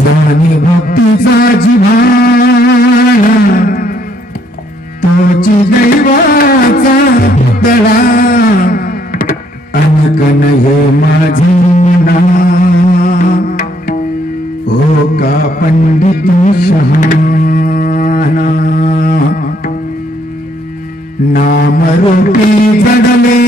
जानी भक्तीचा जिव्हाळा तोची दैवाचा पुतळा अनक नये माझे मना हो का पंडित शहाणा नामरूपी जडले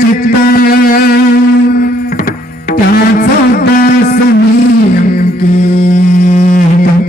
चित्त त्याचा दास मी अंकित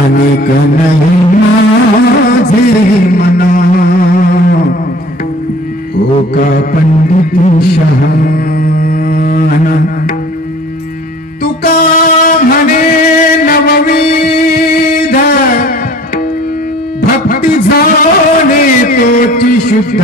अनेक नाही माझे मना हो का पंडित शहाणा तुका म्हणे नवविध भक्ती जाणे तोची शुद्ध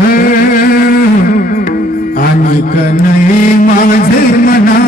अनेक नाही माझे मना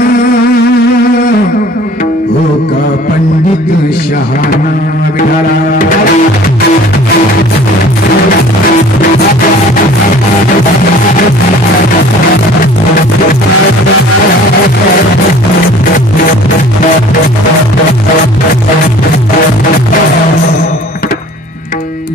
हो का पंडित शहाणा विहारा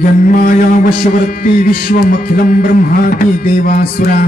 यन्माया वशवर्ती विश्वमखिलं ब्रह्मादि देवासुरा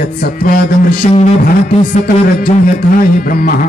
यत्सत्त्वादमृषं भाति सकलरज्जो यथा हि ब्रह्मः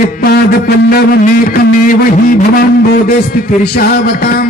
यत्पादपल्लवमेकमेव हि भवाम्बोधे स्थितिर्षावतां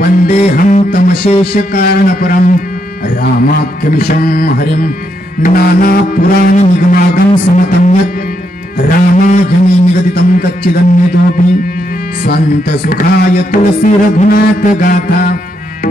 वन्देऽहं तमशेषकारणपरं रामाख्यमिशं हरिं नानापुराणनिगमागं समतं यत् रामायणे निगदितं कच्चिदन्यतोऽपि स्वान्तसुखाय तुलसी रघुनाथ गाथा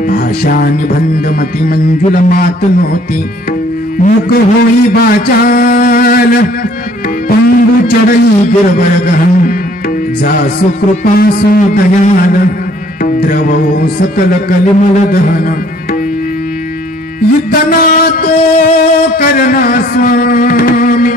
भाषा निबन्धमति मञ्जुलमातनोति मुख होई बाचाल पंगु चढ़ई गिरवरगहन जासु कृपासु दयाल द्रवो सकल कलिमल दहन इतना तो करना स्वामी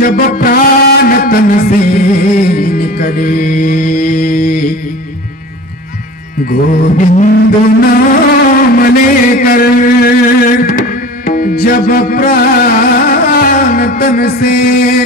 जब प्राण तन से निकले गोविंद नाम लेकर जब प्राण तन से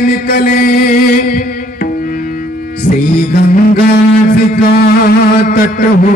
निकले श्री गंगा जी का तट हो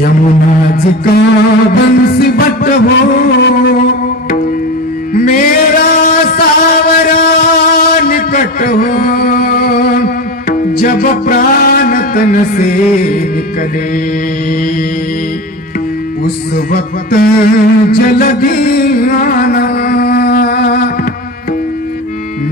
यमुना जी का बंसी बट हो मेरा सावरा निकट हो जब प्राण तन से निकले उस वक्त जल्दी आना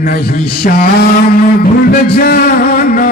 नहीं शाम भूल जाना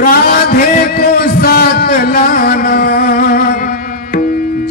राधे को साथ लाना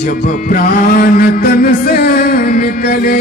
जब प्राण तन से निकले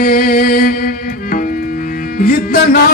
इतना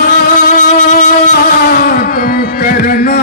तो करना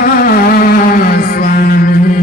स्वामी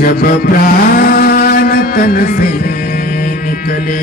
जब प्राण तन से निकले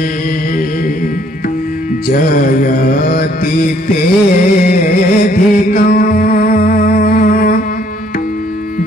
जयति तेधिका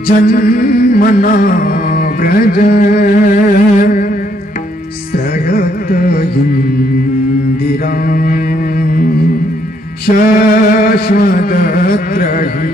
जन्मना व्रज श्रयत इंदिरा शाश्वतत्रहि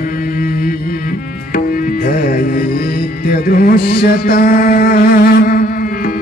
दैत्य दृश्यता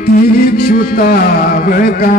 तीक्षुतावका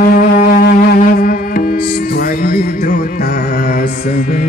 वैधृता सवे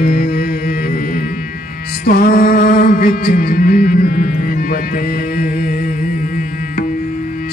स्वाविचिन्वते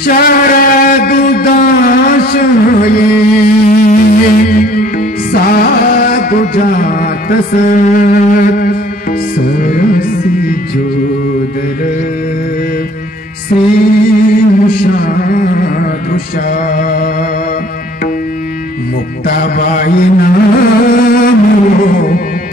शारदुदाशये साधुजातस सरसी जोदर श्रीमुषादृशा मुक्ताबाई नामो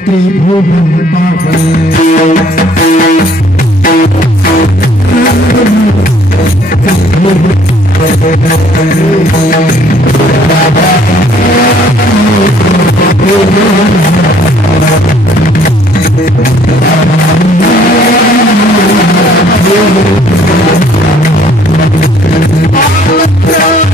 त्रिभुवन पावन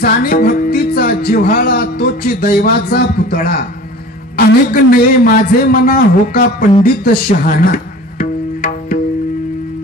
जाणे भक्तीचा जिव्हाळा तोची दैवाचा पुतळा अनेक नये माझे मना होका पंडित शहाणा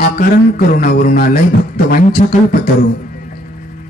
आकरण करुणावरून आलय भक्तवांच्या कल्पतरू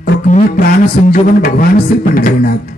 रुक्मिणी प्राण संजीवन भगवान श्री पंढरीनाथ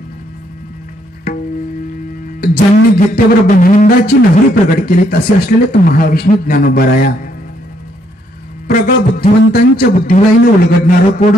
ज्यांनी गीतेवर ब्रह्मांडाची लहरी प्रगट केली तसे असलेले तो महाविष्णू ज्ञानोबराया प्रगळ बुद्धिवंतांच्या बुद्धिवाईने उलगडणारं कोड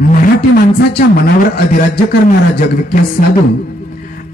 मराठी माणसाच्या मनावर अधिराज्य करणारा जगविख्यात साधू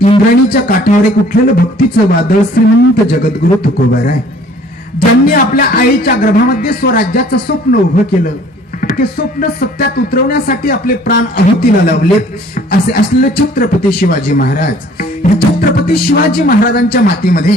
इंद्राणीच्या काठावर एक उठलेलं भक्तीचं वादळ श्रीमंत जगद्गुरु तुकोबाराय ज्यांनी आपल्या आईच्या गर्भामध्ये स्वराज्याचं स्वप्न उभं केलं ते स्वप्न सत्यात उतरवण्यासाठी आपले प्राण आहुतीला लावलेत असे असलेले छत्रपती शिवाजी महाराज या छत्रपती शिवाजी महाराजांच्या मातीमध्ये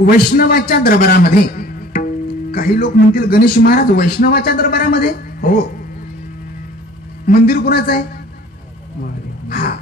वैष्णवाच्या दरबारामध्ये काही लोक म्हणतील गणेश महाराज वैष्णवाच्या दरबारामध्ये हो मंदिर कोणाचं आहे हा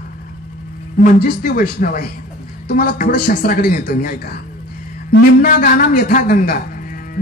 म्हणजेच ते वैष्णव आहे तुम्हाला थोडं शास्त्राकडे नेतो मी ऐका निम्ना गानाम यथा गंगा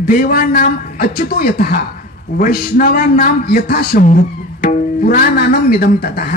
देवानाम अच्युतो यथा वैष्णवानाम यथा शंभू पुराणानम मिदम ततः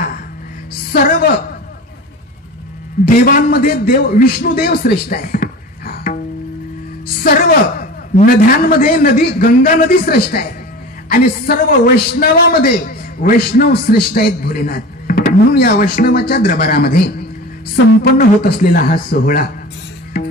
सर्व देवांमध्ये देव विष्णुदेव श्रेष्ठ आहे सर्व नद्यांमध्ये नदी गंगा नदी श्रेष्ठ आहे आणि सर्व वैष्णवामध्ये वैष्णव श्रेष्ठ आहेत भोलेनाथ म्हणून या वैष्णवाच्या दरबारामध्ये संपन्न होत असलेला हा सोहळा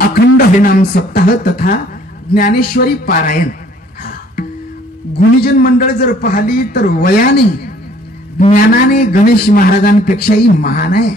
अखंड हरिनाम सप्ताह तथा ज्ञानेश्वरी पारायण गुणीजन मंडळ जर पाहिली तर वयाने ज्ञानाने गणेश महाराजांपेक्षाही महान आहे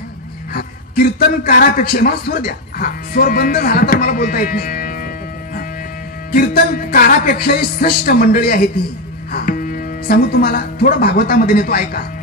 कीर्तनकारापेक्षा मला स्वर द्या हा स्वर बंद झाला तर मला बोलता येत नाही कीर्तनकारापेक्षाही श्रेष्ठ मंडळी आहे ती हा सांगू तुम्हाला थोडं भागवतामध्ये नेतो ऐका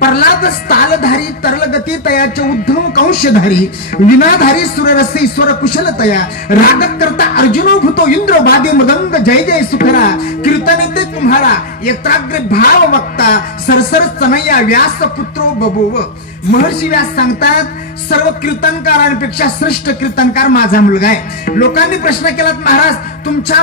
प्रल्हाद स्थालधारी तरलगती तयाचे उद्धव कंशधारी विनाधारी सुररसी ईश्वर कुशल तया रागत करता अर्जुनो भूतो इंद्र बादे मदंग जय जय सुखरा कीर्तनेते तुम्हारा यत्राग्रे भाव वक्ता सरसर चनैया व्यास पुत्रो बबुव महर्षी व्यास सांगतात सर्व कीर्तनकारांपेक्षा श्रेष्ठ कीर्तनकार माझा मुलगा आहे लोकांनी प्रश्न केला महाराज तुमच्या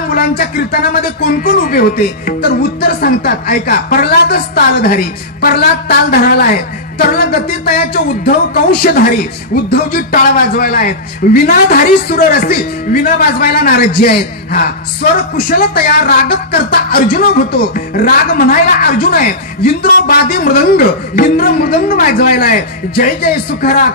मुलांच्या कीर्तनामध्ये कोण कोण उभे होते तर उत्तर सांगतात ऐका प्रल्हाद तालधारी प्रल्हाद ताल धराला आहे तरल गती तयाचे उद्धव कंशधारी, उद्धवजी टाळ वाजवायला आहेत. विनाधारी सुररसी, विना वाजवायला नारदजी आहेत. हा स्वर कुशल तया राग करता अर्जुन होतो, राग म्हणायला अर्जुन आहे. इंद्र बादी मृदंग, इंद्र मृदंग वाजवायला आहे. जय जय सुखरा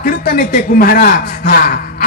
कीर्तने ते कुंभारा. हा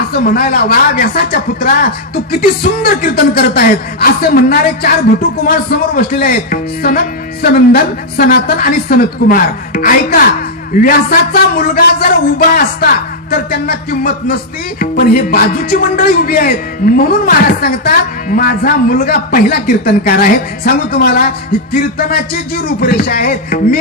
असं म्हणायला वा व्यासाच्या पुत्रा तू किती सुंदर कीर्तन करत आहेत असे म्हणणारे 4 भटू कुमार समोर बसलेले आहेत. सनत, सनंदन, सनातन आणि सनत कुमार. ऐका, व्यासाचा मुलगा जर उभा असता तर त्यांना किंमत नसती, पण हे बाजूची मंडळी उभी आहेत म्हणून महाराज सांगतात माझा मुलगा पहिला कीर्तनकार आहे. सांगू तुम्हाला ही कीर्तनाची जी रूपरेषा आहे, मी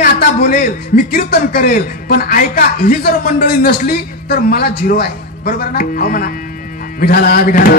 आता बोलेल, मी कीर्तन करेल, पण ऐका ही जर मंडळी नसली तर मला 0 आहे. बरोबर ना? हो म्हणा विठाला विठाला.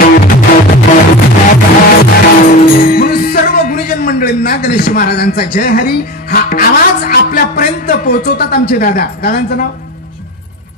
म्हणून सर्व गुरुजन मंडळींना गणेश महाराजांचा जय हरी हा आवाज आपल्यापर्यंत पोहोचवतात आमचे दादा. दादांचं नाव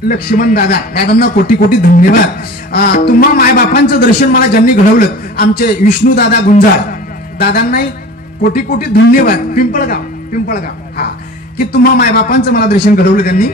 लक्ष्मण दादा. दादांना कोटी कोटी धन्यवाद. तुम्हा मायबापांचं दर्शन मला ज्यांनी घडवलं आमचे विष्णू दादा गुंजाळ, दादांनाही कोटी कोटी धन्यवाद. पिंपळगाव हा की तुम्हा मायबापांचं मला दर्शन घडवलं त्यांनी.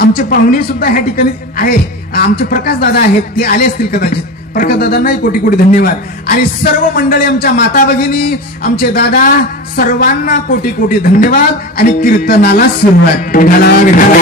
आमचे पाहुणे सुद्धा ह्या ठिकाणी आहे. आमचे प्रकाश दादा आहेत, ते आले असतील कदाचित. प्रकाश दादांनाही कोटी कोटी धन्यवाद. आणि सर्व मंडळी आमच्या माता भगिनी, आमचे दादा, सर्वांना कोटी कोटी धन्यवाद. आणि कीर्तनाला सुरुवात. विठाला विठाला.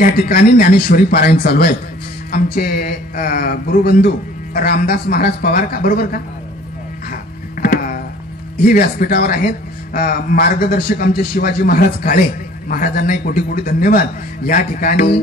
या ठिकाणी ज्ञानेश्वरी पारायण चालू आहेत. आमचे गुरुबंधू रामदास महाराज पवार का, बरोबर का? हा ही व्यासपीठावर आहेत. मार्गदर्शक आमचे शिवाजी महाराज काळे, महाराजांनाही कोटी कोटी धन्यवाद. या ठिकाणी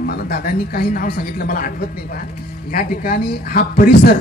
मला दादांनी काही नाव सांगितलं, मला आठवत नाही बा. या ठिकाणी हा परिसर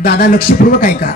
दादा लक्षपूर्वक ऐका,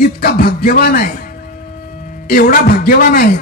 इतका भाग्यवान आहे, एवढा भाग्यवान आहे.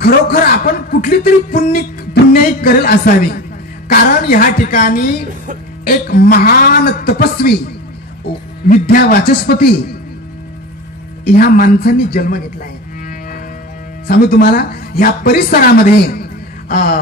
खरोखर आपण कुठली तरी पुण्याई करेल असावी. कारण ह्या ठिकाणी एक महान तपस्वी, विद्या वाचस्पती ह्या माणसांनी जन्म घेतला आहे. सांगू तुम्हाला ह्या परिसरामध्ये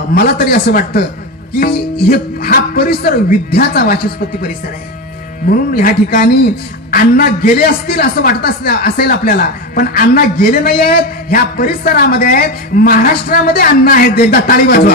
मला तरी असं वाटतं की हा परिसर विद्याचा वाचस्पती परिसर आहे. म्हणून ह्या ठिकाणी अण्णा गेले असतील असं वाटत असेल आपल्याला, पण अण्णा गेले नाही आहेत, ह्या परिसरामध्ये आहेत, महाराष्ट्रामध्ये अण्णा आहेत. एकदा टाळी वाजवा.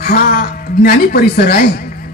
हा ज्ञानी परिसर आहे.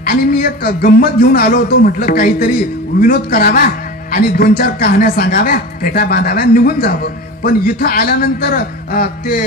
आणि मी एक गंमत घेऊन आलो होतो, म्हटलं काहीतरी विनोद करावा आणि 2-4 कहाण्या सांगाव्या, फेटा बांधाव्या, निघून जावं. पण इथं आल्यानंतर ते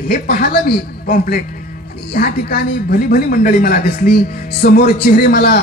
हे पाहिलं मी पॉम्पलेट, आणि ह्या ठिकाणी भली भली मंडळी मला दिसली. समोर चेहरे मला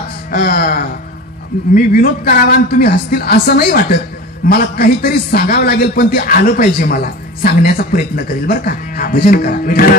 मी विनोद करावा आणि तुम्ही हसतील असं नाही वाटत. मला काहीतरी सांगावं लागेल, पण ते आलं पाहिजे. मला सांगण्याचा प्रयत्न करेल बरं का. हा भजन करा विठाला.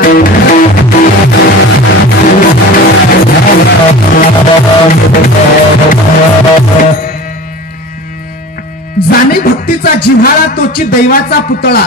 जाणे भक्तीचा जिव्हाळा तोची दैवाचा पुतळा,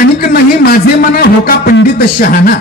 अनिक नाही माझे मना होका पंडित शहाणा.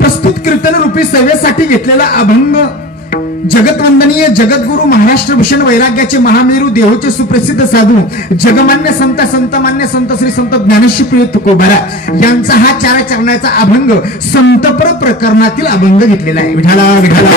प्रस्तुत कीर्तन रूपी सेवेसाठी घेतलेला अभंग जगतवंदनीय जगद्गुरु महाराष्ट्र भूषण वैराग्याचे महामेरू देहोचे सुप्रसिद्ध साधू जगमान्य संतमान्य संत श्री संत ज्ञानेश्वर तुकोबारा यांचा हा 4 चरणाचा अभंग संतपर प्रकरणातील अभंग घेतलेला आहे. विठाला विठाला.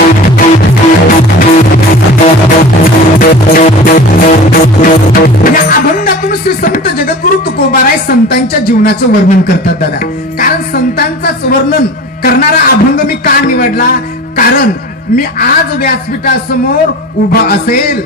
या अभंगातून श्री संत जगद्गुरु तुकोबाराय संतांच्या जीवनाचं वर्णन करतात दादा. कारण संतांचाच वर्णन करणारा अभंग मी का निवडला? कारण मी आज व्यासपीठासमोर उभा असेल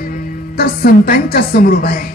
तर संतांच्या समोर उभा आहे.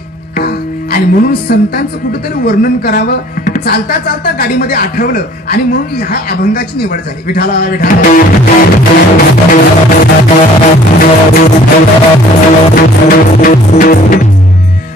आणि म्हणून संतांचं कुठेतरी वर्णन करावं, चालता चालता गाडीमध्ये आठवलं, आणि म्हणून ह्या अभंगाची निवड झाली. विठाला विठाला.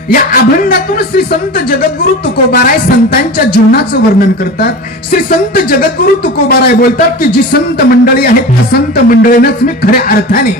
या अभंगातून श्री संत जगद्गुरु तुकोबाराय संतांच्या जीवनाचं वर्णन करतात. श्री संत जगद्गुरु तुकोबाराय बोलतात की जी संत मंडळी आहेत त्या संत मंडळींनाच मी खऱ्या अर्थाने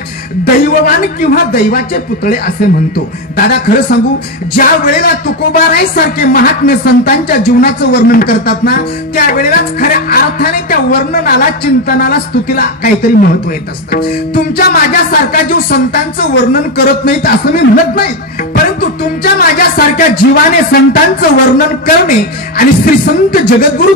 दैववान किंवा दैवाचे पुतळे असे म्हणतो. दादा खरं सांगू, ज्या वेळेला तुकोबाराय सारखे महात्म्य संतांच्या जीवनाचं वर्णन करतात ना, त्या वेळेलाच खऱ्या अर्थाने त्या वर्णनाला, चिंतनाला, स्तुतीला काहीतरी महत्व येत असतं. तुमच्या माझ्यासारखा जीव संतांचं वर्णन करत नाहीत असं मी म्हणत नाही, परंतु तुमच्या तुमच्या माझ्यासारख्या जीवाने संतांचं वर्णन करणे आणि श्री संत जगद्गुरु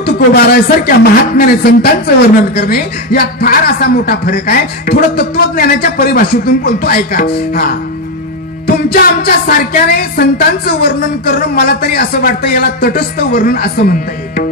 तुकोबाराय सारख्या महात्म्याने संतांचं वर्णन करणे यात फार असा मोठा फरक आहे. थोडं तत्वज्ञानाच्या परिभाषेतून बोलतो, ऐका. हा, तुमच्या आमच्या सारख्याने संतांचं वर्णन करणं मला तरी असं वाटतं याला तटस्थ वर्णन असं म्हणता येईल.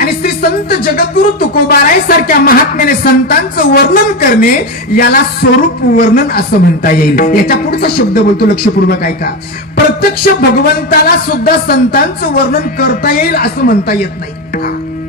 आणि श्री संत जगद्गुरु तुकोबाराय सारख्या महात्म्याने संतांचं वर्णन करणे याला स्वरूप वर्णन असं म्हणता येईल. याच्या पुढचा शब्द बोलतो, लक्षपूर्वक ऐका. प्रत्यक्ष भगवंताला सुद्धा संतांचं वर्णन करता येईल असं म्हणता येत नाही.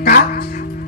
का?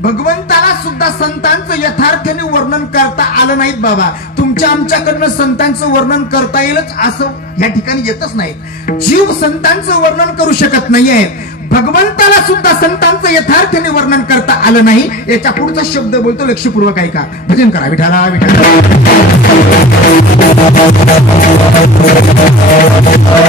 भगवंताला सुद्धा संतांचं यथार्थाने वर्णन करता आलं नाहीत बाबा. तुमच्या आमच्याकडनं संतांचं वर्णन करता येईलच असं या ठिकाणी येतच नाही. जीव संतांचं वर्णन करू शकत नाहीये, भगवंताला सुद्धा संतांचं यथार्थाने वर्णन करता आलं नाही. याच्या पुढचा शब्द बोलतो, लक्षपूर्वक ऐका. भजन करा विठाला विठाला.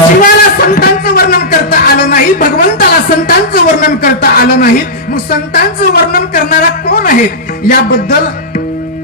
जीवाला संतांचं वर्णन करता आलं नाही, भगवंताला संतांचं वर्णन करता आलं नाही. मग संतांचं वर्णन करणारा कोण आहे याबद्दल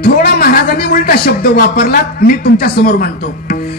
थोडा महाराजांनी उलटा शब्द वापरला, मी तुमच्या समोर मांडतो.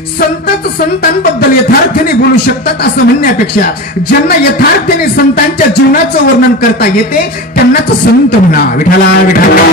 संतच संतांबद्दल यथार्थाने बोलू शकतात असं म्हणण्यापेक्षा ज्यांना यथार्थाने संतांच्या जीवनाचं वर्णन करता येते त्यांनाच संत म्हणा. विठाला विठाला.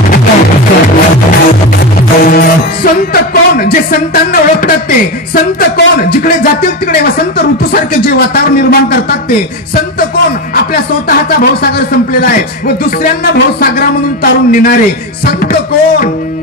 संत कोण? जे संतांना ओळखतात ते. संत कोण? जिकडे जातील तिकडे वसंत ऋतूसारखे जे वातावरण निर्माण करतात ते. संत कोण? आपल्या स्वतःचा भावसागर संपलेला आहे व दुसऱ्यांना भावसागरामधून तारून नेणारे. संत कोण?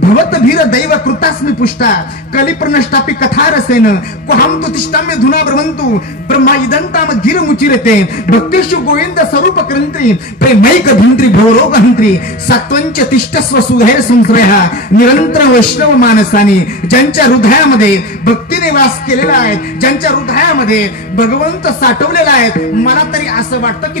भवत भीर दैव कृतास्मी पुष्टा कलिप्रनष्टापी कथा रसेन कोहाम तु तिष्ठाम्य धुना ब्रह्मंतु ब्रह्मा इदंताम गिर मुचिरते भक्तेषु गोविंद स्वरूप क्रंत्री प्रेमैक भिंत्री भवरोग हंत्री सात्वंच तिष्ठस्व सुधैर संश्रया निरंतर वैष्णव मानसानी. ज्यांच्या हृदयामध्ये भक्तीने वास केलेला आहे, ज्यांच्या हृदयामध्ये भगवंत साठवलेला आहे, मला तरी असं वाटतं की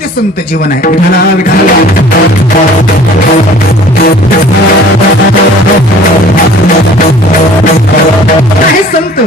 ते संत जीवन आहे. आहे संत.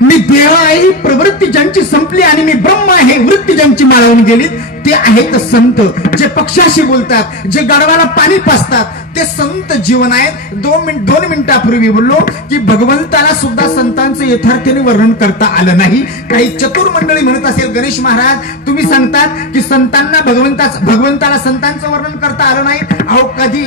मी देव आहे प्रवृत्ती ज्यांची संपली आणि मी ब्रह्म आहे वृत्ती ज्यांची माळवून गेली ते आहेत संत. जे पक्षाशी बोलतात, जे गाढवाला पाणी पाजतात ते संत जीवन आहेत. 2 मिनिटापूर्वी बोललो की भगवंताला सुद्धा संतांचं यथार्थाने वर्णन करता आलं नाही. काही चतुर मंडळी म्हणत असेल, गणेश महाराज तुम्ही सांगतात की संतांना भगवंताला संतांचं वर्णन करता आलं नाही. अहो कधी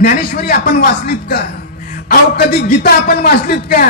ज्ञानेश्वरी आपण वाचलीत का? अहो कधी गीता आपण वाचलीत का?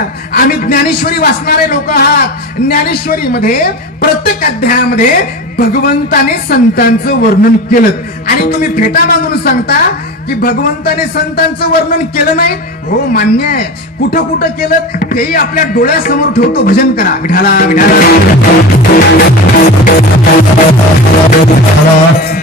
आम्ही ज्ञानेश्वरी वाचणारे लोक आहात. ज्ञानेश्वरीमध्ये प्रत्येक अध्यायामध्ये भगवंताने संतांचं वर्णन केलं आणि तुम्ही फेटा बांधून सांगता की भगवंताने संतांचं वर्णन केलं नाही. हो मान्य आहे, कुठं कुठं केलं तेही आपल्या डोळ्यासमोर ठेवतो. भजन करा विठाला विठाला.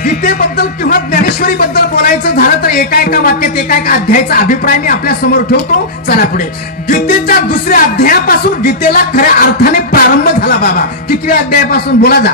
गीतेबद्दल किंवा ज्ञानेश्वरी बद्दल बोलायचं झालं तर एका वाक्यात एका अध्यायाचा अभिप्राय मी आपल्या समोर ठेवतो. चला पुढे. गीतेच्या दुसऱ्या अध्यायापासून गीतेला खऱ्या अर्थाने प्रारंभ झाला बाबा. कितव्या अध्यायापासून बोला जा.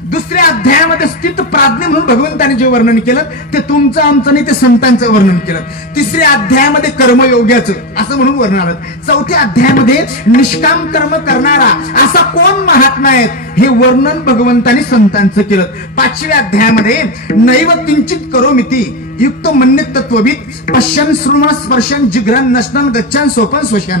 दुसऱ्या अध्यायामध्ये स्थित प्राज्ञ म्हणून भगवंताने जे वर्णन केलं ते तुमचं आमचं नाही, ते संतांचं वर्णन केलं. तिसऱ्या अध्यायामध्ये कर्मयोग्याचं असं म्हणून वर्णन आलं. चौथ्या अध्यायामध्ये निष्काम कर्म करणारा असा कोण महात्मा आहेत हे वर्णन भगवंताने संतांचं केलं. पाचव्या अध्यायामध्ये नैव किंचित करोमिती युक्त मन्य तत्वविद पश्यन श्रुमण स्पर्शन जिग्रन नशनन गच्छन सोपन स्वशन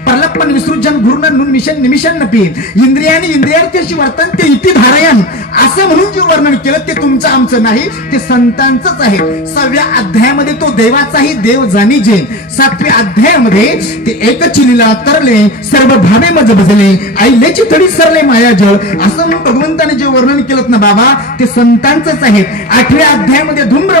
प्रलपन विसृजन घूर्णन निमिषन निमिषन नपी इंद्रियानी इंद्रियार्थी वर्तन ते इति धारयन असं म्हणून जे वर्णन केलं ते तुमचं आमचं नाही, ते संतांचंच आहे. 6व्या अध्यायामध्ये तो देवाचाही देव जाणी जे. 7व्या अध्यायामध्ये ते एकची लीला तरले सर्व भावे मज भजले आईलेची तडी सरले मायाजळ असं म्हणून भगवंताने जे वर्णन केलं ना बाबा ते संतांचंच आहे. 8व्या अध्यायामध्ये धूम्र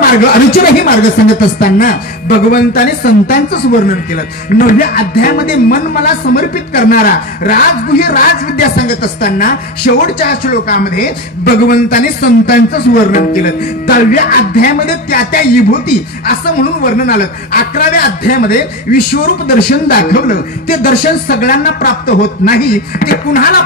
मार्ग अनुचर हे मार्ग सांगत असताना भगवंताने संतांचंच वर्णन केलं. 9व्या अध्यायामध्ये मन मला समर्पित करणारा राजगुह्य राजविद्या सांगत असताना शेवटच्या श्लोकामध्ये भगवंताने संतांचंच वर्णन केलं. 10व्या अध्यायामध्ये त्या विभूती असं म्हणून वर्णन आलं. 11व्या अध्यायामध्ये विश्वरूप दर्शन दाखवलं. ते दर्शन सगळ्यांना प्राप्त होत नाही, ते कुणाला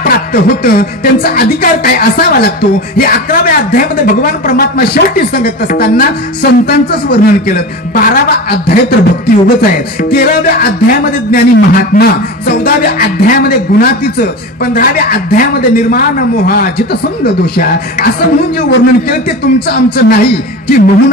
प्राप्त होतं, त्यांचा अधिकार काय असावा लागतो हे 11व्या अध्यायामध्ये भगवान परमात्मा शेवटी सांगत असताना संतांचंच वर्णन केलं. 12वा अध्याय तर भक्ती योगच आहे. 13व्या अध्यायामध्ये ज्ञानी महात्मा, 14व्या अध्यायामध्ये गुणातीचं, 15व्या अध्यायामध्ये निर्माण मोहा जित संग दोषा असं म्हणून जे वर्णन केलं ते तुमचं आमचं नाही की म्हणून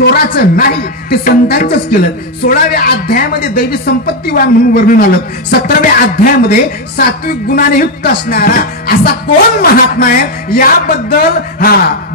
चोराचं नाही, ते संतांचंच केलं. 16व्या अध्यायामध्ये दैवी संपत्तीवान म्हणून वर्णन आलं. 17व्या अध्यायामध्ये सात्विक गुणाने युक्त असणारा असा कोण महात्मा आहे याबद्दल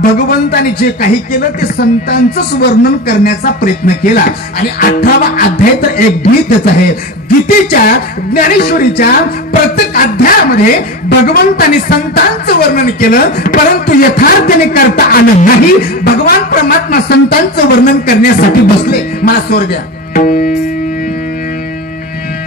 भगवंताने जे काही केलं ते संतांचंच वर्णन करण्याचा प्रयत्न केला. आणि 18वा अध्याय तर एक गीतच आहे. गीतेच्या ज्ञानेश्वरीच्या प्रत्येक अध्यायामध्ये भगवंताने संतांचं वर्णन केलं, परंतु यथार्थाने करता आलं नाही. भगवान परमात्मा संतांचं वर्णन करण्यासाठी बसले. मला स्वर द्या.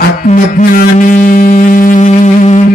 आत्मज्ञानी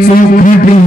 चोखडी,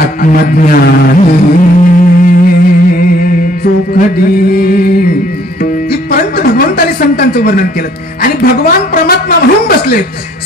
आत्मज्ञानी चोखडी इथपर्यंत भगवंताने संतांचं वर्णन केलं. आणि भगवान परमात्मा म्हणून बसले,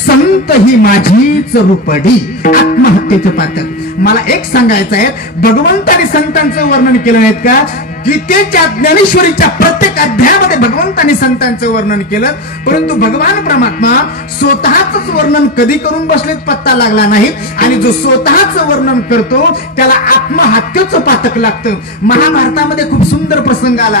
संत ही माझीच रूपडी. आत्महत्येचं पातक. मला एक सांगायचं आहे, भगवंताने संतांचं वर्णन केलं नाहीत का? गीतेच्या ज्ञानेश्वरीच्या प्रत्येक अध्यायामध्ये भगवंताने संतांचं वर्णन केलं, परंतु भगवान परमात्मा स्वतःच वर्णन कधी करून बसलेत पत्ता लागला नाही. आणि जो स्वतःच वर्णन करतो त्याला आत्महत्येचं पातक लागतं. महाभारतामध्ये खूप सुंदर प्रसंग आला,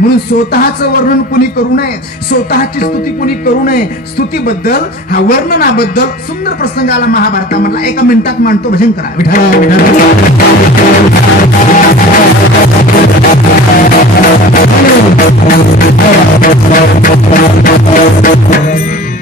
म्हणून स्वतःचं वर्णन कोणी करू नये, स्वतःची स्तुती कोणी करू नये. स्तुतीबद्दल वर्णनाबद्दल सुंदर प्रसंग आला महाभारतामधला. एका मिनिटात मांडतो, भजन करा.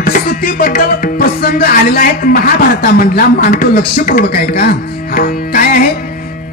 स्तुतीबद्दल प्रसंग आलेला आहे महाभारतामधला, मानतो. लक्षपूर्वक आहे का? काय आहे?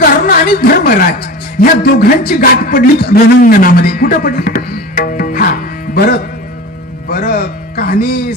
कर्ण आणि धर्मराज या दोघांची गाठ पडली रणांगणामध्ये. कुठं पडली? बरं कहाणी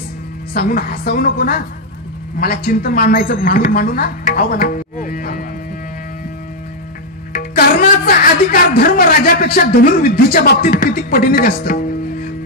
सांगून हसावू नको ना. मला चिंतन मांडू ना. आहो ना. कर्णाचा अधिकार धर्मराजापेक्षा धनुर्विद्येच्या बाबतीत किती पटीने जास्त.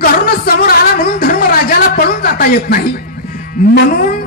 कर्ण समोर आला म्हणून धर्मराजाला पळून जाता येत नाही, म्हणून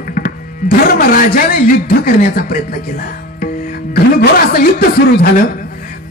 धर्मराजाने युद्ध करण्याचा प्रयत्न केला. घनघोर असं युद्ध सुरू झालं.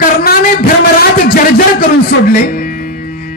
कर्णाने धर्मराज जर्जर करून सोडले.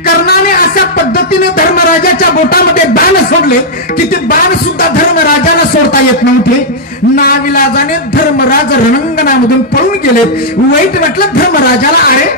कर्णाने अशा पद्धतीने धर्मराजाच्या बोटामध्ये बाण सोडले की ते बाण सुद्धा धर्मराजाला सोडता येत नव्हते. नाविलाजाने धर्मराज रणांगणामधून पळून गेले. वाईट वाटलं धर्मराजाला. अरे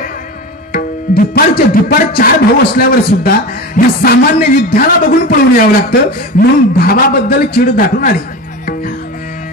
दुपारच्या दुपार 4 भाऊ असल्यावर सुद्धा या सामान्य युद्धाला बघून पळून यावं लागतं, म्हणून भावाबद्दल चिड दाटून आली.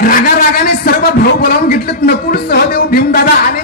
रागारागाने सर्व भाऊ बोलावून घेतलेत. नकुल, सहदेव, भीमदादा आले.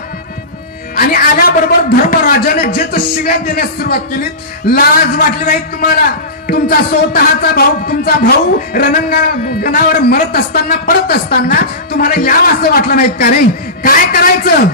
आणि आल्याबरोबर धर्मराजाने जेच शिव्या देण्यास सुरुवात केली. लाज वाटली नाही तुम्हाला? तुमचा स्वतःचा भाऊ, तुमचा भाऊ रणांगणावर मरत असताना, पडत असताना तुम्हाला यावं असं वाटलं नाहीत का रे? काय करायचं?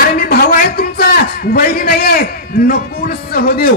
अरे मी भाऊ आहे तुमचा, वैरी नाही आहे. नकुल, सहदेव,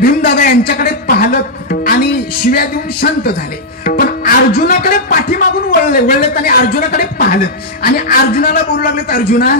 भीमदादा यांच्याकडे पाहिलं आणि शिव्या देऊन शांत झाले. पण अर्जुनाकडे पाठीमागून वळलेत आणि अर्जुनाकडे पाहिलं आणि अर्जुनाला बोलू लागलेत, अर्जुना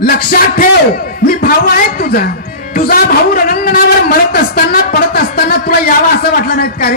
लक्षात ठेव, मी भाऊ आहे तुझा. तुझा भाऊ रणांगणावर मरत असताना, पडत असताना तुला यावं असं वाटलं नाहीत का रे?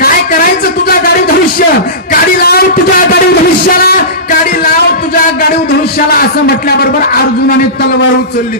काय करायचं? तुझा गाडी धनुष्य काडी लाव, तुझ्या गाडी धनुष्याला काडी लाव, तुझ्या गाडी धनुष्याला असं म्हटल्याबरोबर अर्जुनाने तलवार उचलली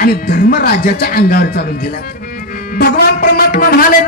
आणि धर्मराजाच्या अंगावर चालून गेला. भगवान परमात्मा म्हणाले,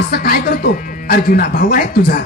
असं काय करतो? अर्जुना भाऊ आहे तुझा.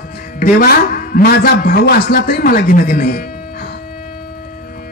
देवा माझा भाऊ असला तरी मला घेणं देणं आहे.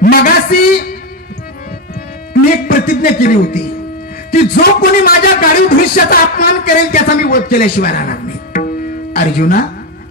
मगाशी मी एक प्रतिज्ञा केली होती की जो कोणी माझ्या गाडी धनुष्याचा अपमान करेल त्याचा मी वध केल्याशिवाय राहणार नाही. अर्जुना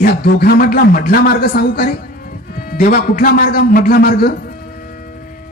या दोघांमधला मधला मार्ग सांगू का रे? देवा कुठला मार्ग? मधला मार्ग.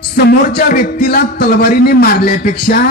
समोरच्या व्यक्तीला तलवारीने मारल्यापेक्षा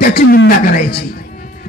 त्याची निंदा करायची.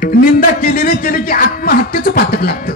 निंदा केली की आत्महत्येचं पातक लागतं.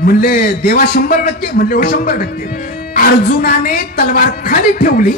म्हणले देवा 100%? म्हणले हो 100%. अर्जुनाने तलवार खाली ठेवली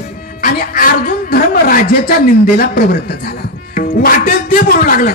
आणि अर्जुन धर्मराजाच्या निंदेला प्रवृत्त झाला. वाटेल ते बोलू लागला.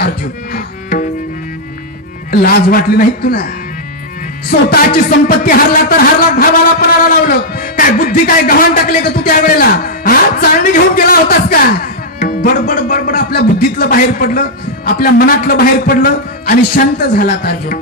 अर्जुन लाज वाटली नाही तुला? स्वतःची संपत्ती हरला तर हरला, भावाला पणाला लावलं. काय बुद्धी काय गव्हाण टाकले का तू त्यावेळेला? चालणी घेऊन गेला होतास का? बडबड बडबड आपल्या बुद्धीतलं बाहेर पडलं, आपल्या मनातलं बाहेर पडलं आणि शांत झाला अर्जुन.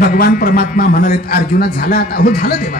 भगवान परमात्मा म्हणाले, अर्जुना झाला आता? हो झालं देवा,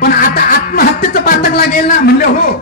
पण आता आत्महत्येचं पातक लागेल ना? म्हणले हो.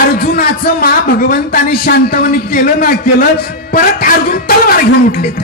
अर्जुनाचं मा भगवंताने शांतवणी केलं ना केलं, परत अर्जुन तलवार घेऊन उठलेत.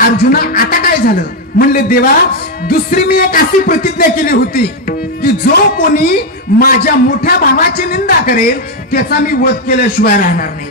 अर्जुना आता काय झालं? म्हणले देवा दुसरी मी एक अशी प्रतिज्ञा केली होती की जो जो कोणी माझ्या मोठ्या भावाची निंदा करेल त्याचा मी वध केल्याशिवाय राहणार नाही.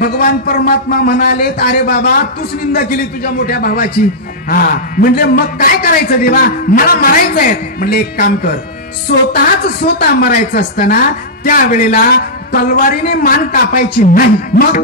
भगवान परमात्मा म्हणाले, अरे बाबा तूच निंदा केली तुझ्या मोठ्या भावाची. हा म्हणले मग काय करायचं देवा, मला मरायचंय. म्हणले एक काम कर, स्वतः मरायचं असताना त्यावेळेला तलवारीने मान कापायची नाही. मग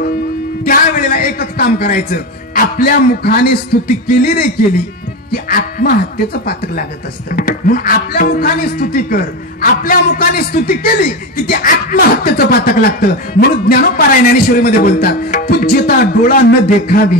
त्यावेळेला एकच काम करायचं, आपल्या मुखाने स्तुती केली रे केली की आत्महत्येचं पातक लागत असतं. म्हणून आपल्या मुखाने स्तुती कर, आपल्या मुखाने स्तुती केली की ते आत्महत्येचं पातक लागतं. म्हणून ज्ञानोबा ज्ञानेश्वरीमध्ये बोलतात, पूज्यता डोळा न देखावी,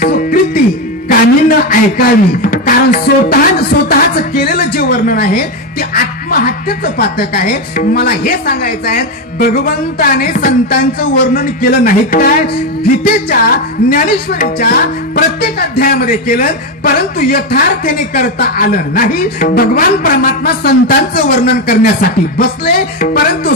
सुकृती कानी न ऐकावी. कारण स्वतःच केलेलं जे वर्णन आहे ते आत्महत्येचं पातक आहे. मला हे सांगायचं आहे, भगवंताने संतांचं वर्णन केलं नाही काय, गीतेच्या ज्ञानेश्वरीच्या प्रत्येक अध्यायामध्ये केलं, परंतु यथार्थाने करता आलं नाही. भगवान परमात्मा संतांचं वर्णन करण्यासाठी बसले, परंतु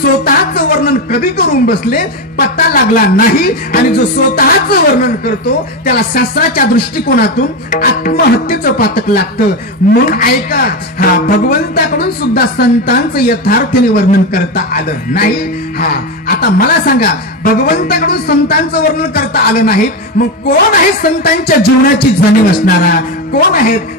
स्वतःचं वर्णन कधी करून बसले पत्ता लागला नाही. आणि जो स्वतःचं वर्णन करतो त्याला शास्त्राच्या दृष्टिकोनातून आत्महत्येचं पातक लागतं. म्हणून ऐका, हा भगवंताकडून सुद्धा संतांचं यथार्थाने वर्णन करता आलं नाही. हा आता मला सांगा, भगवंताकडून संतांचं वर्णन करता आलं नाही, मग कोण आहे संतांच्या जीवनाची जाणीव असणारा, कोण आहेत?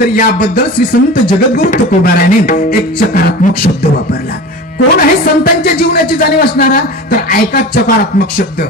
तर याबद्दल श्री संत जगद्गुरु तुकोबारायाने एक सकारात्मक शब्द वापरला. कोण आहे संतांच्या जीवनाची जाणीव असणारा? तर ऐका सकारात्मक शब्द,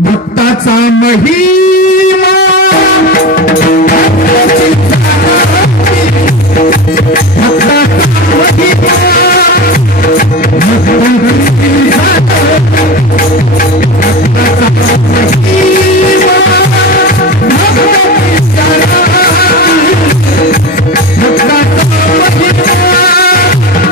भक्ताचा महिमा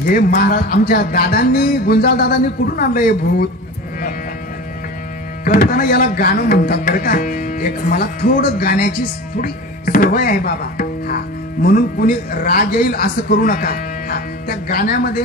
हे महाराज आमच्या दादांनी गुंजाळ दादांनी कुठून आणलं हे भूत? कळताना याला गाणं म्हणतात बरं का. एक मला थोडं गाण्याची थोडी सवय आहे बाबा. हा, म्हणून कोणी राग येईल असं करू नका. हा, त्या गाण्यामध्ये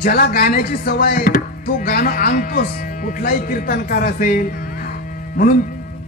ज्याला गाण्याची सवय आहे तो गाणं आणतोच, कुठलाही कीर्तनकार असेल. म्हणून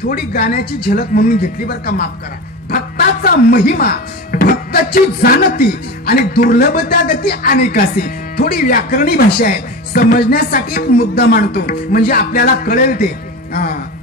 थोडी गाण्याची झलक म्हणून घेतली बरं का, माफ करा. भक्ताचा महिमा, भक्ताची जाणती आणि दुर्लभ त्या गती अनेकासी. थोडी व्याकरणी भाषा आहे, समजण्यासाठी एक मुद्दा मांडतो म्हणजे आपल्याला कळेल ते.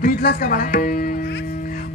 तू इथलाच का बाळा?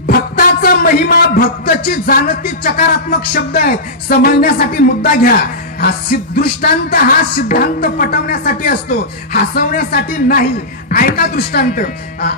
भक्ताचा महिमा, भक्ताची जाणती चकारात्मक शब्द आहेत, समजण्यासाठी मुद्दा घ्या. हा दृष्टांत हा सिद्धांत पटवण्यासाठी असतो, हसवण्यासाठी नाही. ऐका दृष्टांत.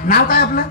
नाव काय आपलं?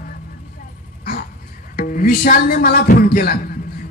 विशालने मला फोन केला.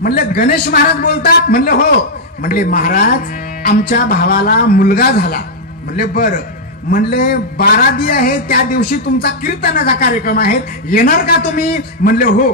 म्हणले गणेश महाराज बोलतात? म्हणले हो. म्हणले महाराज आमच्या भावाला मुलगा झाला. म्हणले बर. म्हणले 12 आहे, त्या दिवशी तुमचा कीर्तनाचा कार्यक्रम आहे, येणार का तुम्ही? म्हणले हो.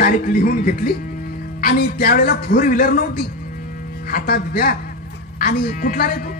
तारीख लिहून घेतली आणि त्यावेळेला 4 व्हीलर नव्हती, हातात बॅग आणि कुठला रे तू?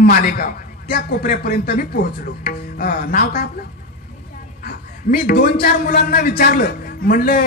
मालेगाव. त्या कोपऱ्यापर्यंत मी पोहोचलो. नाव काय आपलं? मी 2-4 मुलांना विचारलं. म्हणले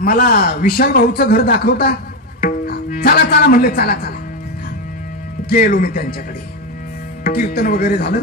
मला विशाल भाऊचं घर दाखवता? चला चला म्हणले. चला चला. गेलो मी त्यांच्याकडे. कीर्तन वगैरे झालं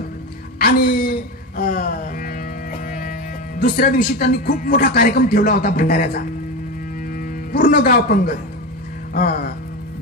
आणि दुसऱ्या दिवशी त्यांनी खूप मोठा कार्यक्रम ठेवला होता भंडाऱ्याचा, पूर्ण गाव पंगत.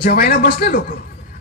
जेवायला बसले लोक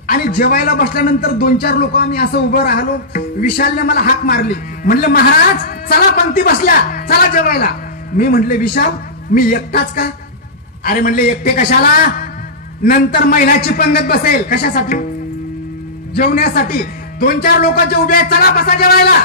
आणि जेवायला बसल्यानंतर 2-4 लोक आम्ही असं उभं राहिलो. विशालने मला हाक मारली. म्हणलं महाराज चला, पंक्ती बसल्या, चला जेवायला. मी म्हटले विशाल मी एकटाच का? अरे म्हणले एकटे कशाला, नंतर महिलाची पंगत बसेल. कशासाठी? जेवण्यासाठी. 2-4 लोक जे उभे आहेत, चला बसा जेवायला.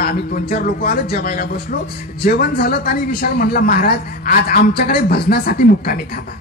आम्ही 2-4 लोक आलो, जेवायला बसलो. जेवण झालं आणि विशाल म्हणला महाराज आज आमच्याकडे भजनासाठी मुक्कामी थांबा.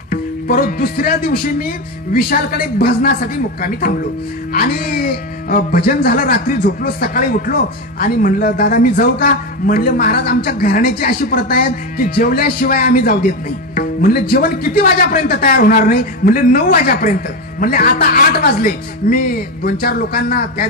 परत दुसऱ्या दिवशी मी विशालकडे भजनासाठी मुक्कामी थांबलो आणि भजन झालं. रात्री झोपलो, सकाळी उठलो आणि म्हणलं दादा मी जाऊ का? म्हणले महाराज आमच्या घराण्याची अशी प्रथा आहे की जेवल्याशिवाय आम्ही जाऊ देत नाही. म्हणले जेवण किती वाजेपर्यंत तयार होणार नाही? म्हणले 9 वाजेपर्यंत. म्हणले आता 8 वाजले. मी 2-4 लोकांना त्या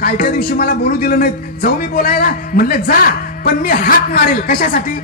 कालच्या दिवशी मला बोलू दिलं नाही, जाऊ मी बोलायला? म्हणले जा, पण मी हाक मारेल. कशासाठी?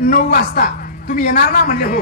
9 वाजता तुम्ही येणार ना? म्हणले हो.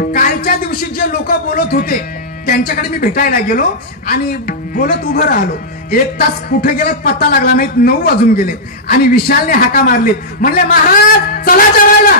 कालच्या दिवशी जे लोक बोलत होते त्यांच्याकडे मी भेटायला गेलो आणि बोलत उभं राहिलो. 1 तास कुठे गेलेत पत्ता लागला नाही. 9 वाजून गेलेत आणि विशालने हाका मारलेत. म्हणले महाराज चला जेवायला.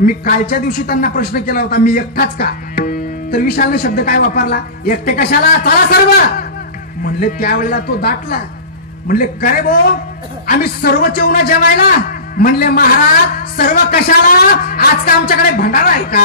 मी कालच्या दिवशी त्यांना प्रश्न केला होता मी एकटाच का? तर विशालने शब्द काय वापरला? एकटे कशाला, चला सर्व. म्हणले त्यावेळेला तो दाटला. म्हणले करे बो आम्ही सर्व जेवणा जेवायला? म्हणले महाराज सर्व कशाला, आज का आमच्याकडे भंडारा आहे का?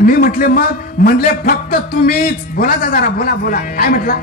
मी म्हटले मग? म्हणले फक्त तुम्हीच. बोला जरा, बोला बोला. काय म्हटला?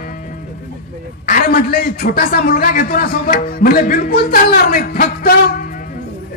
अरे म्हटले छोटासा मुलगा घेतो ना सोबत. म्हणले बिलकुल चालणार नाही, फक्त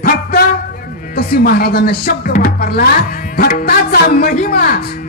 फक्त. तशी महाराजांना शब्द वापरला. भक्ताचा महिमा,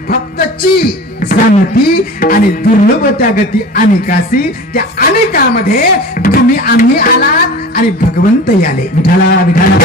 भक्तची जाणती आणि दुर्लभ त्या गती अनेकासी. त्या अनेकामध्ये तुम्ही आम्ही आलात आणि भगवंत याले. विठाला विठाला.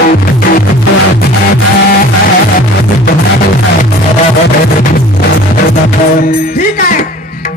ठीक आहे,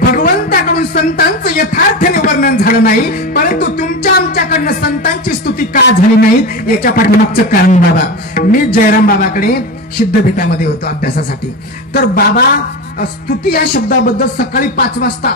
भगवंताकडून संतांचं यथार्थाने वर्णन झालं नाही, परंतु तुमच्या आमच्याकडनं संतांची स्तुती का झाली नाही याच्या पाठीमागचं कारण बाबा. मी जयराम बाबाकडे सिद्धपीठामध्ये होतो अभ्यासासाठी. तर बाबा स्तुती या शब्दाबद्दल सकाळी 5 वाजता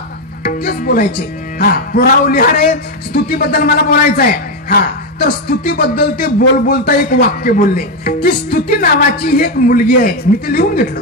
तेच बोलायचे. हा पुराव लिहा रे, स्तुतीबद्दल मला बोलायचं आहे. हा तर स्तुतीबद्दल ते बोलता एक वाक्य बोलले की स्तुती नावाची ही एक मुलगी आहे. मी ते लिहून घेतलं.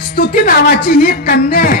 स्तुती नावाची ही एक कन्या आहे,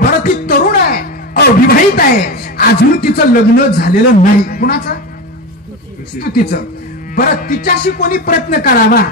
बरं ती तरुण आहे, अविवाहित आहे, अजून तिचं लग्न झालेलं नाही. कुणाचं? स्तुतीचं. बरं तिच्याशी कोणी प्रयत्न करावा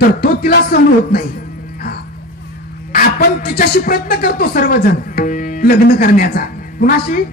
तर तो तिला सहन होत नाही. आपण तिच्याशी प्रयत्न करतो सर्वजण लग्न करण्याचा. कुणाशी?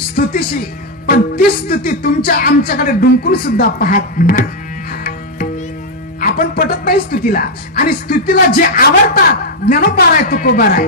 स्तुतीशी. पण ती स्तुती तुमच्या आमच्याकडे डुंकून सुद्धा पाहत नाही. आपण पटत नाही स्तुतीला. आणि स्तुतीला जे आवडतात, ज्ञानोबार आहे, तुकोबार आहे,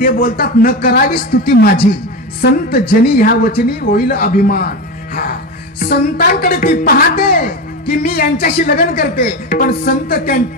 ते बोलतात न करावी स्तुती माझी, संत जनी ह्या वचनी होईल अभिमान. हा संतांकडे ती पाहते की मी यांच्याशी लग्न करते, पण संत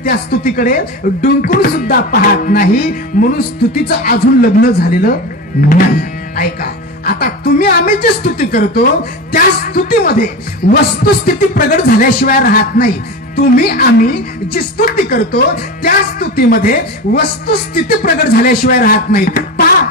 त्या स्तुतीकडे डुंकून सुद्धा पाहत नाही, म्हणून स्तुतीचं अजून लग्न झालेलं नाही. ऐका, आता तुम्ही आम्ही जी स्तुती करतो त्या स्तुतीमध्ये वस्तुस्थिती प्रगट झाल्याशिवाय राहत नाही. तुम्ही आम्ही जी स्तुती करतो त्या स्तुतीमध्ये वस्तुस्थिती प्रगट झाल्याशिवाय राहत नाही. पहा,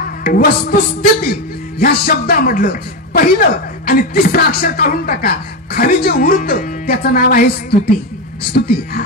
वस्तुस्थिती ह्या शब्दामधलं पहिलं आणि तिसरं अक्षर काढून टाका. खाली जे उरतं त्याचं नाव आहे स्तुती. स्तुती. हा,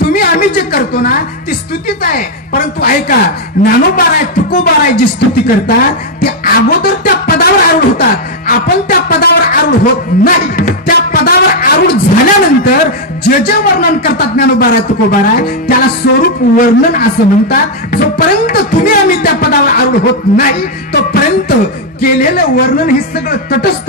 तुम्ही आम्ही जे करतो ना ती स्तुतीच आहे. परंतु ऐका, ज्ञानोबाराय तुकोबाराय जी स्तुती करतात ते अगोदर त्या पदावर आरूढ होतात. आपण त्या पदावर आरूढ होत नाही. त्या पदावर आरूढ झाल्यानंतर जे जे वर्णन करतात ज्ञानोबाराय तुकोबाराय त्याला स्वरूप वर्णन असं म्हणतात. जोपर्यंत तुम्ही आम्ही त्या पदावर आरूढ होत नाही तोपर्यंत केलेलं वर्णन हे सगळं तटस्थ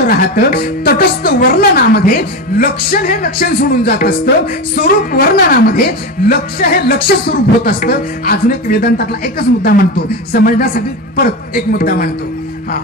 राहतं. तटस्थ वर्णनामध्ये लक्षण हे लक्षण सोडून जात असतं. स्वरूप वर्णनामध्ये लक्ष हे लक्ष स्वरूप होत असतं. अजून एक वेदांतातला एकच मुद्दा म्हणतो, समजण्यासाठी परत एक मुद्दा म्हणतो. हा,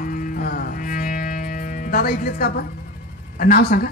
दादा इथलेच का आपण नाव सांगा.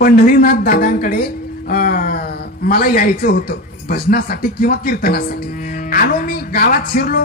पंढरीनाथ दादांकडे मला यायचं होतं भजनासाठी किंवा कीर्तनासाठी. आलो मी, गावात शिरलो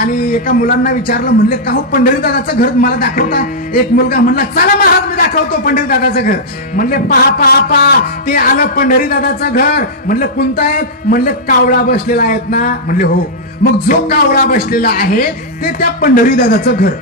आणि एका मुलांना विचारलं, म्हणले का हो पंढरीदादाचं घर मला दाखवता. एक मुलगा म्हणला, चला महाराज मी दाखवतो पंढरीदादाचं घर. म्हणले पहा पहा पहा, ते आलं पंढरीदादाचं घर. म्हणले कोणतं आहे. म्हणले कावळा बसलेला आहेत ना. म्हणले हो. मग जो कावळा बसलेला आहे ते त्या पंढरीदादाचं घर.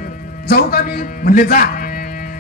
जाऊ का मी. म्हणले जा.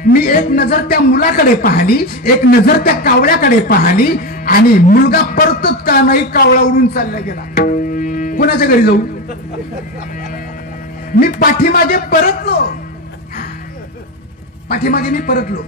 मी एक नजर त्या मुलाकडे पाहिली, एक नजर त्या कावळ्याकडे पाहिली आणि मुलगा परतत का नाही कावळा उडून चालला गेला. कोणाच्या घरी जाऊ. मी पाठीमागे परतलो. पाठीमागे मी परतलो.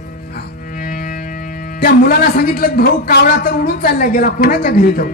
त्या मुलाला सांगितलं, भाऊ कावळा तर उडून चालला गेला, कोणाच्या घरी जाऊ.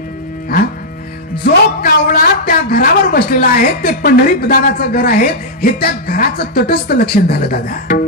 हा, जो कावळा त्या घरावर बसलेला आहे ते पंढरी दादाचं घर आहे. हे त्या घराचं तटस्थ लक्षण झालं दादा.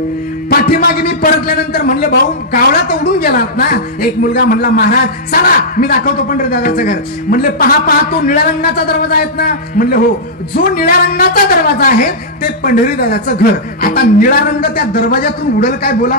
पाठीमागे मी परतल्यानंतर म्हणले, भाऊ कावळा तर उडून गेलात ना. एक मुलगा म्हणला, महाराज चला मी दाखवतो पंढरीदादाचं घर. म्हणले पहा पहा, तो निळ्या रंगाचा दरवाजा आहेत ना. म्हणले हो. जो निळ्या रंगाचा दरवाजा आहे ते पंढरीदादाचं घर. आता निळा रंग त्या दरवाजातून उडेल काय बोला.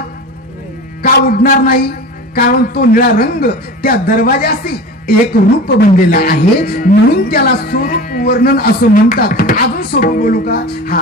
का उडणार नाही. कारण तो निळा रंग त्या दरवाजाशी एक रूप बनलेला आहे, म्हणून त्याला स्वरूप वर्णन असं म्हणतात. अजून सोपं बोलू का. हा,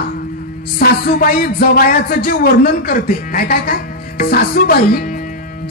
सासूबाई जवायाचं जे वर्णन करते, काय काय काय, सासूबाई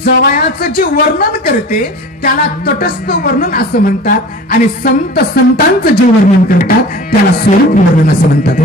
जवायाचं जे वर्णन करते त्याला तटस्थ वर्णन असं म्हणतात. आणि संत संतांचं जे वर्णन करतात त्याला स्वरूप वर्णन असं म्हणतात.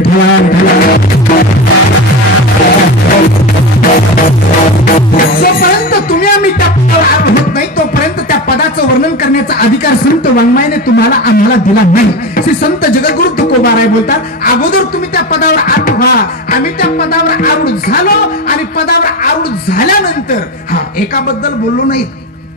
जोपर्यंत तुम्ही आम्ही त्या पदावर होत नाही तोपर्यंत त्या पदाचं वर्णन करण्याचा अधिकार संत वाङ्मयाने तुम्हाला आम्हाला दिला नाही. श्री संत जगद्गुरु तुकोबाराय बोलतात, अगोदर तुम्ही त्या पदावर आरूढ व्हा. आम्ही त्या पदावर आरूढ झालो आणि पदावर आरूढ झाल्यानंतर हा एकाबद्दल बोललो नाही.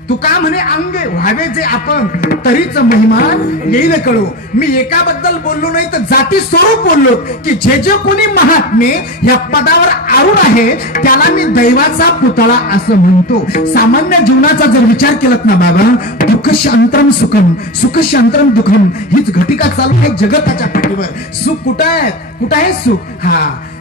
तुका म्हणे अंगे व्हावे जे आपण तरीच महिमान येईल कळू. मी एकाबद्दल बोललो नाही तर जाती स्वरूप बोललो की जे जे कोणी महात्मे या पदावर आरूढ आहे त्याला मी दैवाचा पुतळा असं म्हणतो. सामान्य जीवनाचा जर विचार केलात ना बाबा, दुःख शांतरम सुखम, सुख शांतरम दुःखम हीच घटिका चालू आहे जगताच्या पाठीवर. सुख कुठं आहे, कुठं आहे सुख. हा,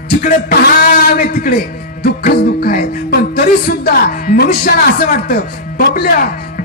जिकडे पहावे तिकडे दुःखच दुःख आहे. पण तरी सुद्धा मनुष्याला असं वाटतं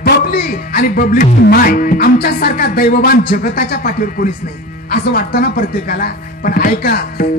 बबली आणि बबलीची माय आमच्यासारखा दैववान जगताच्या पाठीवर कोणीच नाही असं वाटतं ना प्रत्येकाला. पण ऐका,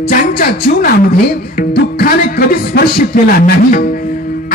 ज्यांच्या जीवनामध्ये दुःखाने कधी स्पर्श केला नाही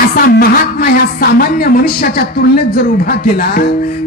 असा महात्मा ह्या सामान्य मनुष्याच्या तुलनेत जर उभा केला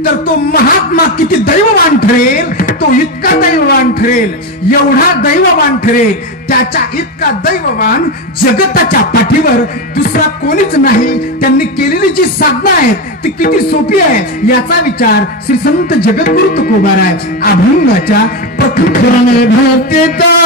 तर तो महात्मा किती दैववान ठरेल. तो इतका दैववान ठरेल, एवढा दैववान ठरेल, त्याच्या इतका दैववान जगताच्या पाठीवर दुसरा कोणीच नाही. त्यांनी केलेली जी साधना आहेत ती किती सोपी आहे याचा विचार श्री संत जगद्गुरु तुकोबाराय अभंगाच्या प्रथम खराने भक्तीचा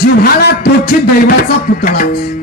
जिव्हाळा तोची दैव पुतळा,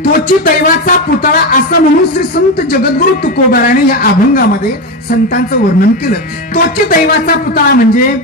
तोची दैवाचा पुतळा असं म्हणून श्री संत जगद्गुरु तुकोबाराने या अभंगामध्ये संतांचं वर्णन केलं. तोची दैवाचा पुतळा म्हणजे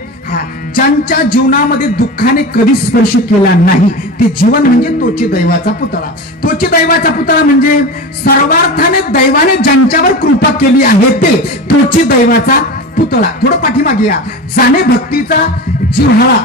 ज्यांच्या जीवनामध्ये दुःखाने कधी स्पर्श केला नाही ते जीवन म्हणजे तोची दैवाचा पुतळा. तोची दैवाचा पुतळा म्हणजे सर्वार्थाने दैवाने ज्यांच्यावर कृपा केली आहे ते तोची दैवाचा पुतळा. थोडं पाठीमागे या. जाणे भक्तीचा जिव्हाळा.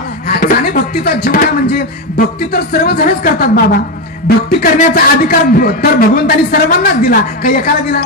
जाणे भक्तीचा जिव्हाळा म्हणजे भक्ती तर सर्वजणच करतात बाबा. भक्ती करण्याचा अधिकार तर भगवंतांनी सर्वांनाच दिला, काही एकाला दिला?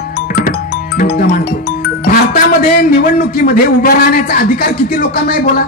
मुद्दा मानतो. भारतामध्ये निवडणुकीमध्ये उभा राहण्याचा अधिकार किती लोकांना आहे बोला?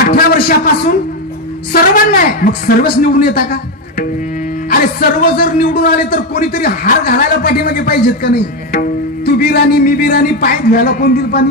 18 वर्षापासून सर्वांना आहे. मग सर्वच निवडून येता का? अरे सर्व जर निवडून आले तर कोणीतरी हार घालायला पाठीमागे पाहिजेत का नाही? तू बिराणी मी बिराणी, पाय धुवायला कोण दिल पाणी?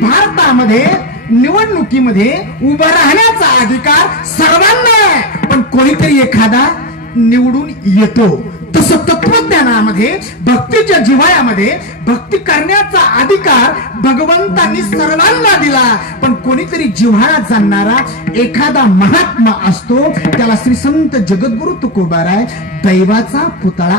भारतामध्ये निवडणुकीमध्ये उभा राहण्याचा अधिकार सर्वांना आहे, पण कोणीतरी एखादा निवडून येतो. तसं तत्वज्ञानामध्ये भक्तीच्या जिव्हाळ्यामध्ये भक्ती करण्याचा अधिकार भगवंतांनी सर्वांना दिला, पण कोणीतरी जिव्हाळा जाणणारा एखादा महात्मा असतो, त्याला श्री संत जगद्गुरु तुकोबाराय दैवाचा पुतळा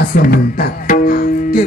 असं म्हणतात. ते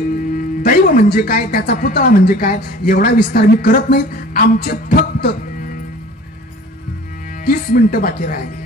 दैव म्हणजे काय, त्याचा पुतळा म्हणजे काय, एवढा विस्तार मी करत नाहीत. आमचे फक्त 30 मिनिटं बाकी राहिले.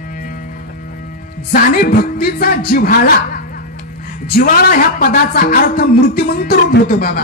जाणे भक्तीचा जिव्हाळा. जिव्हाळा ह्या पदाचा अर्थ मूर्तिमंत रूप होतो बाबा.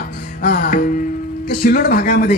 त्या शिलोड भागामध्ये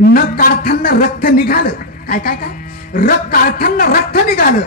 न काढताना रक्त निघालं. काय काय काय रक्त काढताना रक्त निघालं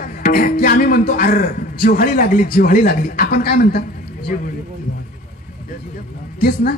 की आम्ही म्हणतो अरे जिव्हाळी लागली, जिव्हाळी लागली. आपण काय म्हणता? तेच ना.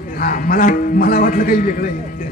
मला वाटलं काही वेगळं आहे.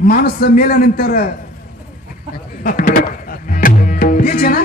माणूस मेल्यानंतर तेच आहे ना.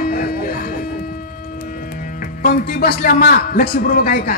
पंक्ती बसल्या मा, लक्षपूर्वक ऐका,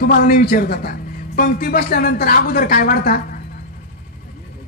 तुम्हाला नाही विचारत आता. पंक्ती बसल्यानंतर अगोदर काय वाढता?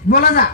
बोला जा.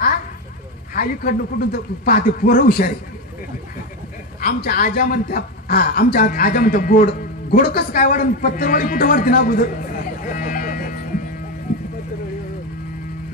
हा इकडनं कुठून तर पाहते पोरं हुशार आहे. आमच्या आजा म्हणत्या, आमच्या आजा म्हणत्या गोड. गोड कस काय वाढन? पत्तरवाळी कुठं वाढते ना अगोदर?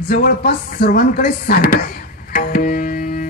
जवळपास सर्वांकडे सारखं आहे.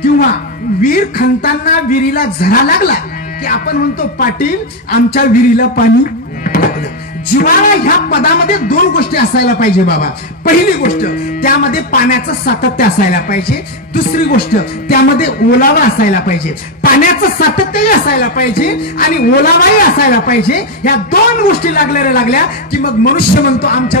किंवा वीर खणताना विहिरीला झरा लागला की आपण म्हणतो पाटील आमच्या विहिरीला पाणी लागलं. जिव्हाळा ह्या पदामध्ये 2 गोष्टी असायला पाहिजे बाबा. पहिली गोष्ट त्यामध्ये पाण्याचं सातत्य असायला पाहिजे. दुसरी गोष्ट त्यामध्ये ओलावा असायला पाहिजे. पाण्याचं सातत्यही असायला पाहिजे आणि ओलावाही असायला पाहिजे. या 2 गोष्टी लागल्या की मग मनुष्य म्हणतो आमच्या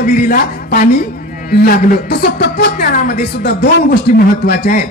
विहिरीला पाणी लागलं. तसं तत्वज्ञानामध्ये सुद्धा 2 गोष्टी महत्वाच्या आहेत.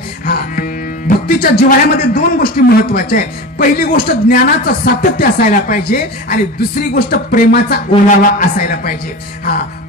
भक्तीच्या जिव्हाळ्यामध्ये 2 गोष्टी महत्वाच्या आहेत. पहिली गोष्ट ज्ञानाचं सातत्य असायला पाहिजे आणि दुसरी गोष्ट प्रेमाचा ओलावा असायला पाहिजे.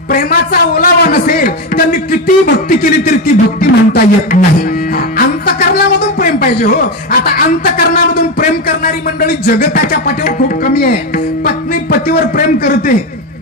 प्रेमाचा ओलावा नसेल तर मी किती भक्ती केली तरी ती भक्ती म्हणता येत नाही. अंतकरणामधून प्रेम पाहिजे हो. आता अंतकरणामधून प्रेम करणारी मंडळी जगताच्या पाठीवर खूप कमी आहे. पत्नी पतीवर प्रेम करते,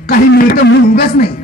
काही मिळतं म्हणून उगाच नाही,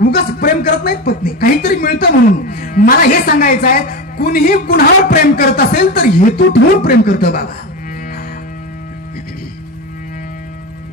उगाच प्रेम करत नाहीत पत्नी, काहीतरी मिळतं म्हणून. मला हे सांगायचं आहे, कुणीही कुणावर प्रेम करत असेल तर हेतू ठेवून प्रेम करतं बाबा.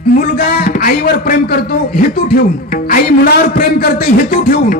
मुलगा आईवर प्रेम करतो हेतू ठेवून, आई मुलावर प्रेम करते हेतू ठेवून,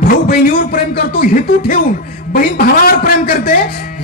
भाऊ बहिणीवर प्रेम करतो हेतू ठेवून, बहीण भावावर प्रेम करते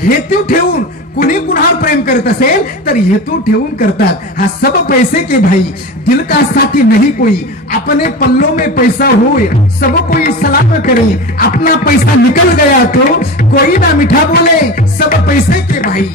हेतू ठेवून. कुणी कुणावर प्रेम करत असेल तर हेतू ठेवून करतात. सब पैसे के भाई दिल का साथी नहीं कोई, अपने पल्लों में पैसा होए सब कोई सलाम करे, अपना पैसा निकल गया तो कोई ना मीठा बोले, सब पैसे के भाई.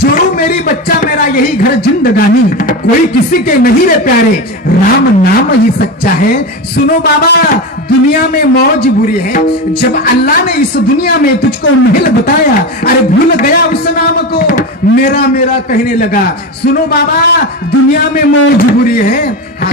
जोरू मेरी बच्चा मेरा यही घर जिंदगानी, कोई किसी के नहीं रे प्यारे, राम नाम ही सच्चा है. सुनो बाबा दुनिया में मौज बुरी है, जब अल्लाह ने इस दुनिया में तुझको महल बताया, अरे भूल गया उस नाम को, मेरा मेरा कहने लगा. सुनो बाबा दुनिया में मौज बुरी है.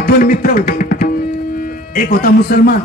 2 मित्र होते, एक होता मुसलमान,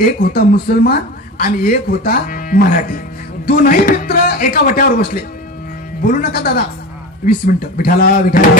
एक होता मुसलमान आणि एक होता मराठी. दोनही मित्र एका वट्यावर बसले. बोलू नका दादा 20 मिनिटं. विठाला विठाला.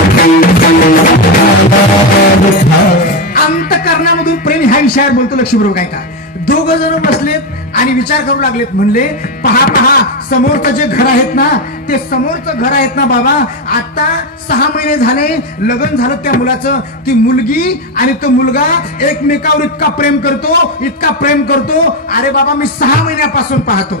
अंतकरणामधून प्रेम ह्या विषयावर बोलतो, लक्षपूर्वक ऐका. 2 जण बसलेत आणि विचार करू लागलेत. म्हणले पहा पहा समोरचं जे घर आहेत ना, ते समोरचं घर आहेत ना बाबा, आता 6 महिने झाले लग्न झालं त्या मुलाचं. ती मुलगी आणि तो मुलगा एकमेकावर इतका प्रेम करतो, इतका प्रेम करतो. अरे बाबा मी 6 महिन्यापासून पाहतो.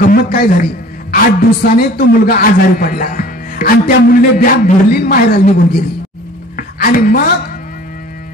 गंमत काय झाली, 8 दिवसाने तो मुलगा आजारी पडला आणि त्या मुलीने बॅग भरली माहेराला निघून गेली. आणि मग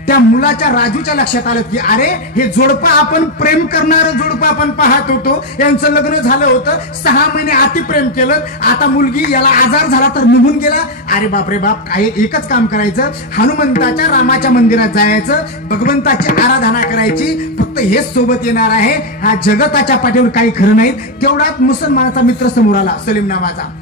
त्या मुलाच्या राजूच्या लक्षात आलं की अरे हे जोडपं आपण प्रेम करणारं जोडपं आपण पाहत होतो, यांचं लग्न झालं होतं, 6 महिने अतिप्रेम केलं, आता मुलगी याला आजार झाला तर निघून गेला. अरे बापरे बाप, काय एकच काम करायचं, हनुमंताच्या रामाच्या मंदिरात जायचं, भगवंताची आराधना करायची, फक्त हेच सोबत येणार आहे, हा जगताच्या पाठीवर काही खरं नाही. तेवढाच मुसलमानाचा मित्र समोर आला, सलीम नावाचा.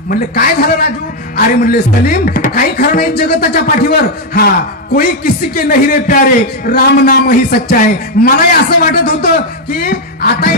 म्हणले काय झालं राजू? अरे म्हणले सलीम, काही खरं नाही जगताच्या पाठीवर, हा कोई किसी के नहीं रे प्यारे, राम नाम ही सच्चा आहे. मलाही असं वाटत होतं की आता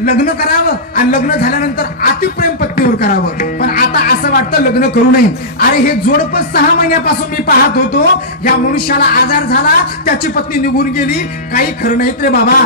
लग्न करावं आणि लग्न झाल्यानंतर अतिप्रेम पत्नीवर करावं, पण आता असं वाटतं लग्न करू नये. अरे हे जोडपं 6 महिन्यापासून मी पाहत होतो, या मनुष्याला आजार झाला, त्याची पत्नी निघून गेली, काही खरं नाहीत रे बाबा.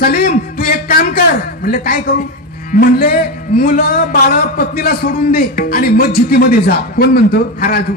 सलीम तू एक काम कर. म्हणले काय करू? म्हणले मुलं बाळ पत्नीला सोडून दे आणि मस्जिदीमध्ये जा. कोण म्हणतो? हा राजू.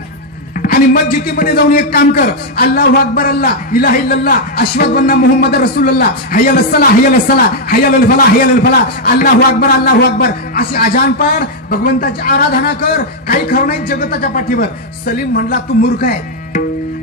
आणि मस्जिदीमध्ये जाऊन एक काम कर, अल्लाहु अकबर, अल्लाह इलाहा इल्लल्लाह, अशहदु अन्ना मुहम्मद रसूलुल्लाह, हय्या अलस सलाह, हय्या अलस सलाह, हय्या अल फलाह, हय्या अल फलाह, अल्लाहु अकबर, अल्लाहु अकबर अशी अजान पाड, भगवंताची आराधना कर, काही खरं नाही जगताच्या पाठीवर. सलीम म्हणला तू मूर्ख आहे.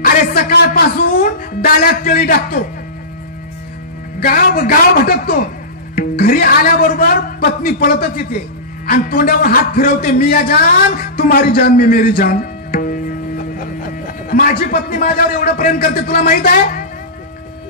अरे सकाळपासून डाल्यात केळी टाकतो, गाव गाव भटकतो, घरी आल्याबरोबर पत्नी पळतच येते आणि तोंडावर हात फिरवते, मिया जान तुम्हारी जान मी मेरी जान. माझी पत्नी माझ्यावर एवढं प्रेम करते, तुला माहित आहे?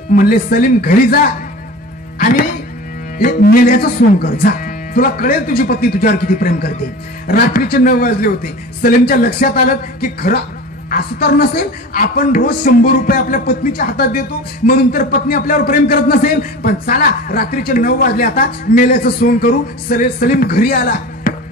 म्हणले सलीम घरी जा आणि एक मेल्याचं सोंग कर, जा, तुला कळेल तुझी पत्नी तुझ्यावर किती प्रेम करते. रात्रीचे 9 वाजले होते. सलीमच्या लक्षात आलं की खरं असं तर नसेल, आपण रोज 100 रुपये आपल्या पत्नीच्या हातात देतो म्हणून तर पत्नी आपल्यावर प्रेम करत नसेल, पण चला रात्रीचे 9 वाजले, आता मेल्याचं सोंग करू. सलीम घरी आला,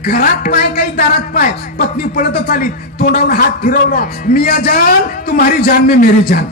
घरात पाय काही दारात पाय, पत्नी पळतच आली, तोंडावर हात फिरवला, मिया जान तुम्हारी जान में मेरी जान.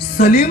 सलीम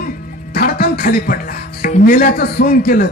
धडकन खाली पडला, मेल्याचं सोंग केलं.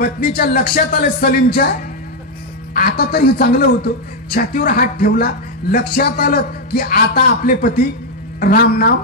पत्नीच्या लक्षात आलं सलीमच्या, आता तर हे चांगलं होतं, छातीवर हात ठेवला, लक्षात आलं की आता आपले पती राम नाम,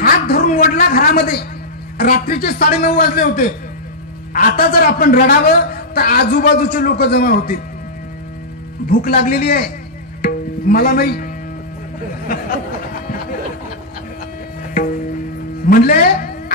हात धरून ओढला घरामध्ये. रात्रीचे 9:30 वाजले होते. आता जर आपण रडावं तर आजूबाजूचे लोक जमा होतील. भूक लागलेली आहे, मला नाही. म्हणले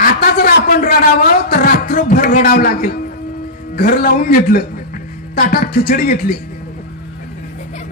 आता जर आपण रडावं तर रात्रभर रडावं लागेल. घर लावून घेतलं, ताटात खिचडी घेतली,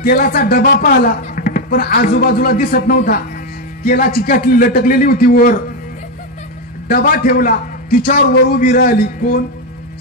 तेलाचा डबा पाहिला पण आजूबाजूला दिसत नव्हता, तेलाची काटली लटकलेली होती वर. डबा ठेवला, तिच्यावर वर उभी राहिली, कोण?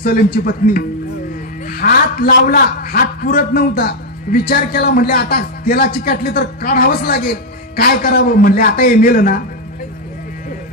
सलीमची पत्नी. हात लावला, हात पुरत नव्हता, विचार केला, म्हणले आता तेलाची काटली तर काढावंच लागेल, काय करावं? म्हणले आता हे मेलं ना.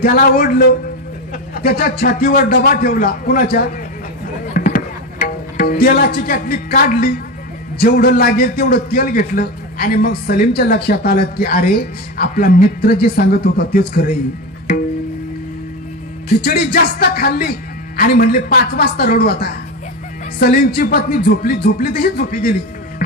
त्याला ओढलं, त्याच्या छातीवर डबा ठेवला, कुणाच्या? तेलाची काटली काढली, जेवढं लागेल तेवढं तेल घेतलं आणि मग सलीमच्या लक्षात आलं की अरे आपला मित्र जे सांगत होता तेच खरं. खिचडी जास्त खाल्ली आणि म्हणले 5 वाजता रडू आता. सलीमची पत्नी झोपली तशीच झोपी गेली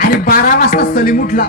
आणि 12 वाजता सलीम उठला.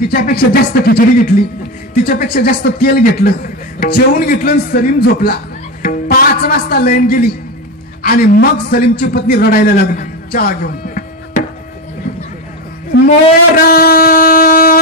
तिच्यापेक्षा जास्त खिचडी घेतली, तिच्यापेक्षा जास्त तेल घेतलं, जेवून घेतलं, सलीम झोपला. 5 वाजता लाईन गेली आणि मग सलीमची पत्नी रडायला लागली चहा घेऊन. मोरा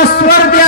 स्वर्ग्या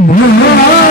मोरा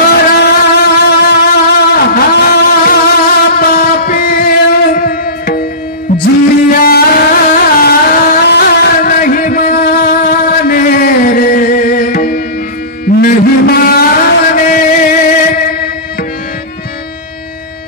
पापी जिया नहीं माने रे, नहीं माने.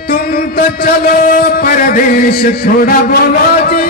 तुम तो चलो परदेश थोड़ा बोलो जी.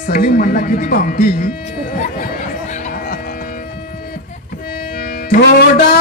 सलीम म्हणला किती भामटी. थोड़ा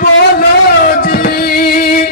बोलो जी,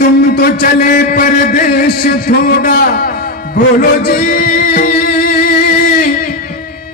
तुम तो चले परदेश थोड़ा बोलो जी,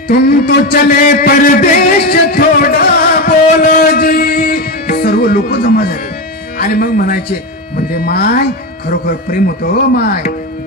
तुम तो चले परदेश थोड़ा बोलो जी. सर्व लोक जमा झाले आणि मग म्हणायचे, म्हणजे माय खरोखर प्रेम होतं माय,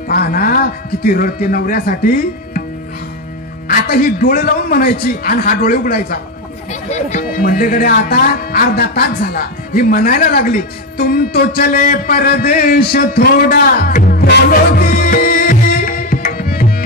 पाना किती रडते नवऱ्यासाठी. आता ही डोळे लावून म्हणायची आणि हा डोळे उघडायचा. म्हणलेकडे आता अर्धा तास झाला ही म्हणायला लागली, तुम तो चले परदेश थोडा बोलोगी,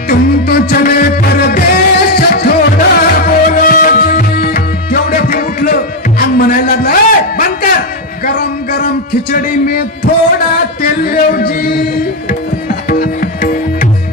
तुम तो चले परदेश थोडा बोलोगी. तेवढे ते उठलं आणि म्हणायला लागलं, "ए, बंद कर, गरम गरम खिचडी में थोडा तेल जी."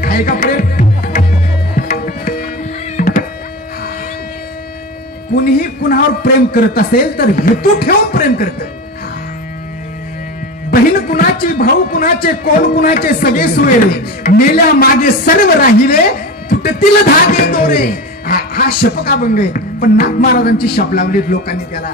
आहे का प्रेम? कुणीही कुणावर प्रेम करत असेल तर हेतू ठेवून प्रेम करत. बहीण कुणाची, भाऊ कुणाचे, कोण कुणाचे, सगळे सोयरे, मेल्या मागे सर्व राहिले, तुटतील धागे दोरे. हा शपकाभंग आहे, पण नाथ महाराजांची शप लावली लोकांनी त्याला.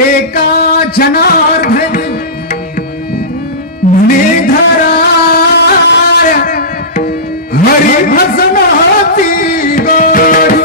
एका जनार्दनी म्हणे धरा हरी भजनाची गोडी.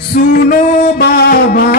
सुनो बाबा,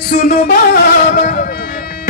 सुनो बाबा,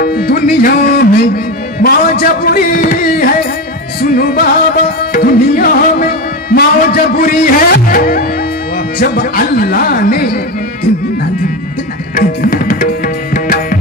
दुनिया में मौज बुरी है. सुनो बाबा, दुनिया में मौज बुरी है. जब अल्लाह ने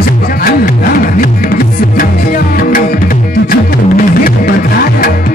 जब अल्लाह ने इस दुनिया में तुझको नहीं बताया,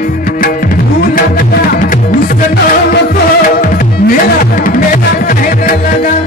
भूल लगा उस नाम को मेरा मेरा कहने लगा.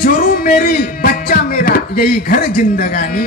जोरू मेरी बच्चा मेरा यही घर जिंदगानी,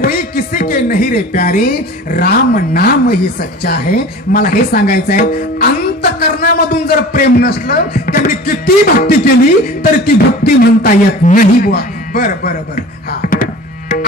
कोई किसी के नहीं रे प्यारे, राम नाम ही सच्चा है. मला हे सांगायचं आहे, अंतकरणामधून जर प्रेम नसलं, त्यांनी किती भक्ती केली तर ती भक्ती म्हणता येत नाही बुवा. बर बर बर हा,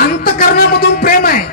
अंतकरणामधून प्रेम आहे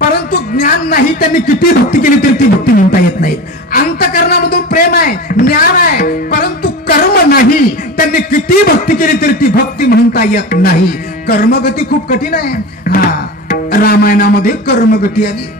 परंतु ज्ञान नाही, त्यांनी किती भक्ती केली तरी ती भक्ती म्हणता येत नाही. अंतकरणामधून प्रेम आहे, ज्ञान आहे, परंतु कर्म नाही, त्यांनी किती भक्ती केली तरी ती भक्ती म्हणता येत नाही. कर्मगती खूप कठीण आहे. हा, रामायणामध्ये कर्मगती आली.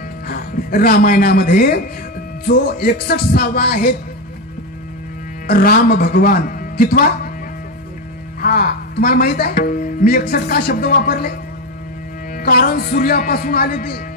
रामायणामध्ये जो 61वा आहे राम भगवान, कितवा? हा, तुम्हाला माहित आहे मी 61 का शब्द वापरले? कारण सूर्यापासून आले ते.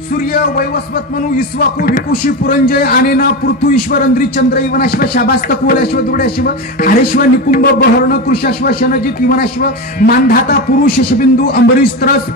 सूर्य, वैवस्वत, मनु, इस्वाकू, विकुशी, पुरंजय, आनेना, पृथु, ईश्वर, अंद्री, चंद्र, इवनाश्व, शाबास्त, कुवलाश्व, दुर्डाश्व, हरेश्व, निकुंभ, बहर्ण, कृशाश्व, शनजित, इवनाश्व, मानधाता, पुरुष, शशबिंदू, अंबरीश, त्रस,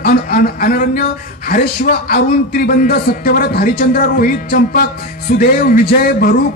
अनरण्य, हरेश्व, अरुण, त्रिबंध, सत्यव्रत, हरिचंद्र, रोहित, चंपक, सुदेव, विजय, भरूक,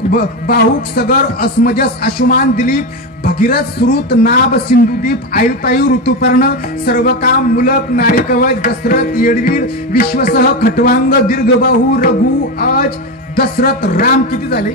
बाहुक, सगर, अस्मजस, अशुमान, दिलीप, भगीरथ, श्रुत, नाभ, सिंधुदीप, आयुतायु, ऋतुपर्ण, सर्वकाम, मुलक, नारिकवच, दशरथ, येडवीर, विश्वसह, खटवांग, दीर्घबाहू, रघु, अज, दशरथ, राम. किती झाले?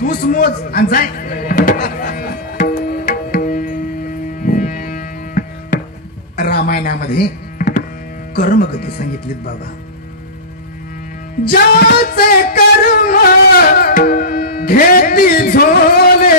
तूच मोज आणि जाय. रामायणामध्ये कर्मगती सांगितलीत बाबा. ज्याचे कर्म घेती झोले,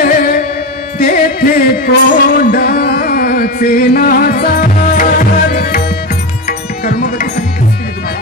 तेथे कोंडाचे नासार. कर्मगती सांगितली तुम्हाला,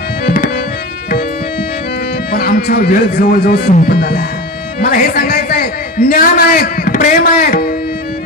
पण आमचा वेळ जवळजवळ संपत आला. मला हे सांगायचं आहे, ज्ञान आहे, प्रेम आहे,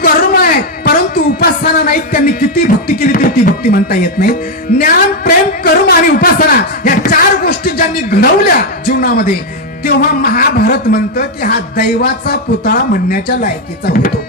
कर्म आहे, परंतु उपासना नाहीत. त्यांनी किती भक्ती केली तरी ती भक्ती म्हणता येत नाही. ज्ञान, प्रेम, कर्म आणि उपासना या 4 गोष्टी ज्यांनी घडवल्या जीवनामध्ये, तेव्हा महाभारत म्हणतं की हा दैवाचा पुतळा म्हणण्याच्या लायकीचा होतो.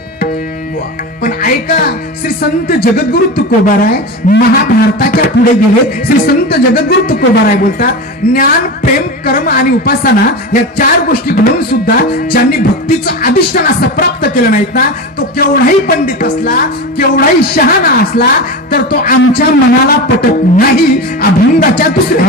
पण ऐका, श्री संत जगद्गुरु तुकोबाराय महाभारताच्या पुढे गेले. श्री संत जगद्गुरु तुकोबाराय बोलतात, ज्ञान, प्रेम, कर्म आणि उपासना या 4 गोष्टी घडवून सुद्धा ज्यांनी भक्तीचं अधिष्ठान असं प्राप्त केलं नाहीत ना, तो केवढाही पंडित असला, केवढाही शहाणा असला, तर तो आमच्या मनाला पटत नाही. अभंगाच्या दुसऱ्या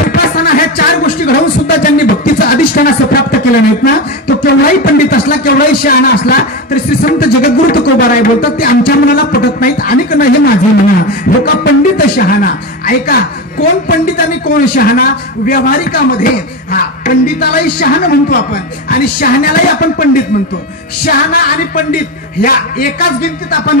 उपासना ह्या 4 गोष्टी घडवून सुद्धा ज्यांनी भक्तीचं अधिष्ठान असं प्राप्त केलं नाहीत ना, तो केवढाही पंडित असला, केवढाही शहाणा असला, तर श्री संत जगद्गुरु तुकोबाराय बोलतात ते आमच्या मनाला पटत नाहीत. आणि का नाही माझे म्हणा हो का पंडित शहाणा. ऐका, कोण पंडित आणि कोण शहाणा? व्यवहारिकामध्ये हा पंडितालाही शहाणा म्हणतो आपण आणि शहाण्यालाही आपण पंडित म्हणतो. शहाणा आणि पंडित या एकाच गिनतीत आपण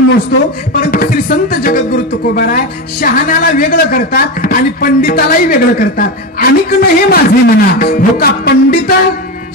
मोजतो, परंतु श्री संत जगद्गुरु तुकोबाराय शहाण्याला वेगळं करतात आणि पंडितालाही वेगळं करतात. आणि का नाही माझे म्हणा हो का पंडित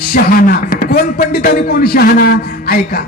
शहाणा. कोण पंडित आणि कोण शहाणा? ऐका,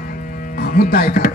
मुद्दा ऐका.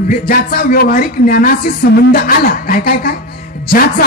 ज्याचा व्यावहारिक ज्ञानाशी संबंध आला, काय काय काय ज्याचा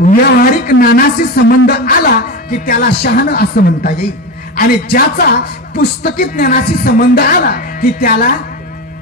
व्यावहारिक ज्ञानाशी संबंध आला की त्याला शहाणा असं म्हणता येईल. आणि ज्याचा पुस्तकी ज्ञानाशी संबंध आला की त्याला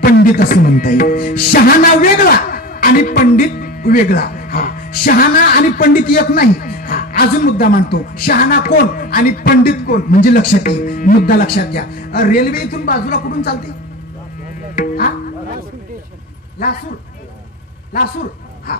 पंडित असं म्हणता येईल. शहाणा वेगळा आणि पंडित वेगळा. हा, शहाणा आणि पंडित एक नाही. अजून मुद्दा मानतो, शहाणा कोण आणि पंडित कोण म्हणजे लक्षात येईल. मुद्दा लक्षात घ्या. रेल्वे इथून बाजूला कुठून चालते? लासूर. लासूर. हा,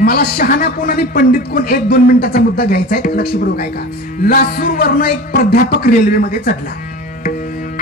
मला शहाणा कोण आणि पंडित कोण 1-2 मिनिटाचा मुद्दा घ्यायचा आहे, लक्षपूर्वक ऐका. लासूर वरनं एक प्राध्यापक रेल्वेमध्ये चढला.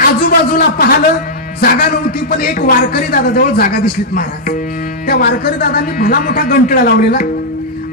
आजूबाजूला पाहिलं, जागा नव्हती, पण एक वारकरी दादाजवळ जागा दिसलीत महाराज. त्या वारकरी दादांनी भला मोठा गंटळा लावलेला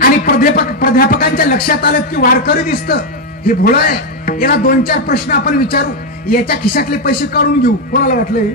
आणि प्राध्यापकांच्या लक्षात आलं की वारकरी दिसतं, हे भोळं आहे, याला 2-4 प्रश्न आपण विचारू, याच्या खिशातले पैसे काढून घेऊ. कोणाला वाटलंय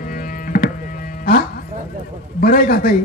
हा बरं आहे का ताई?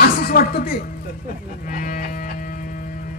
असंच वाटतं ते.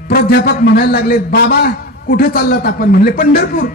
प्राध्यापक म्हणायला लागले, बाबा कुठे चाललात आपण? म्हणले पंढरपूर.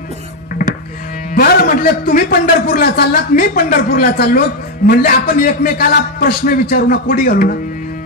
बरं म्हटले, तुम्ही पंढरपूरला चाललात, मी पंढरपूरला चाललो. म्हणले आपण एकमेकाला प्रश्न विचारू ना, कोडी घालू ना.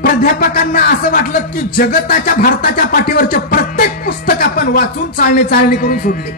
प्राध्यापकांना असं वाटलं की जगताच्या भारताच्या पाठीवरचे प्रत्येक पुस्तक आपण वाचून चाळणी करून सोडले.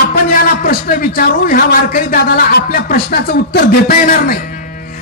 आपण याला प्रश्न विचारू, ह्या वारकरी दादाला आपल्या प्रश्नाचं उत्तर देता येणार नाही.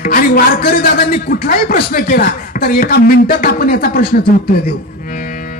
आणि वारकरी दादांनी कुठलाही प्रश्न केला तर 1 मिनिटात आपण याचा प्रश्नाचं उत्तर देऊ.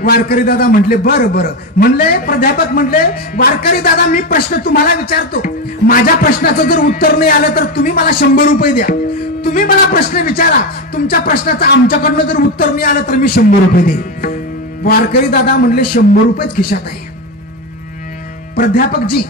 वारकरी दादा म्हटले बरं बरं. म्हणले प्राध्यापक म्हटले, वारकरी दादा मी प्रश्न तुम्हाला विचारतो, माझ्या प्रश्नाचं जर उत्तर नाही आलं तर तुम्ही मला 100 रुपये द्या. तुम्ही मला प्रश्न विचारा, तुमच्या प्रश्नाचं आमच्याकडनं जर उत्तर नाही आलं तर मी 100 रुपये देईन. वारकरी दादा म्हणले 100 रुपयेच खिशात आहे. प्राध्यापकजी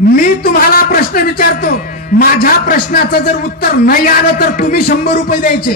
मी तुम्हाला प्रश्न विचारतो, माझ्या प्रश्नाचं जर उत्तर नाही आलं तर तुम्ही 100 रुपये द्यायचे.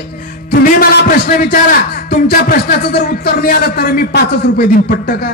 तुम्ही मला प्रश्न विचारा, तुमच्या प्रश्नाचं जर उत्तर नाही आलं तर मी 5 रुपये देईन. पट्ट का?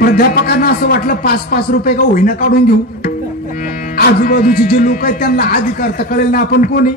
प्राध्यापकांना असं वाटलं 5-5 रुपये का होईना काढून घेऊ. आजूबाजूची जे लोक आहेत त्यांना अधिकार तर कळेल ना आपण कोणी.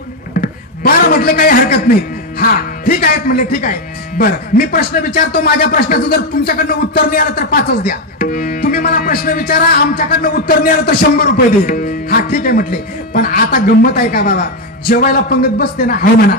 बरं म्हटले काही हरकत नाही. हा ठीक आहे म्हणले, ठीक आहे. बरं मी प्रश्न विचारतो, माझ्या प्रश्नाचं जर तुमच्याकडनं उत्तर नाही आलं तर 5च द्या. तुम्ही मला प्रश्न विचारा, आमच्याकडनं उत्तर नाही आलं तर 100 रुपये दे. हा ठीक आहे म्हटले. पण आता गंमत आहे का बाबा, जेवायला पंगत बसते ना, हो म्हणा,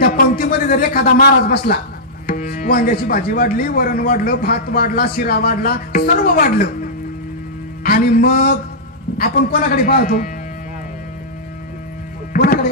त्या पंक्तीमध्ये जर एखादा महाराज बसला, वांग्याची भाजी वाढली, वरण वाढलं, भात वाढला, शिरा वाढला, सर्व वाढलं, आणि मग आपण कोणाकडे पाहतो? कोणाकडे?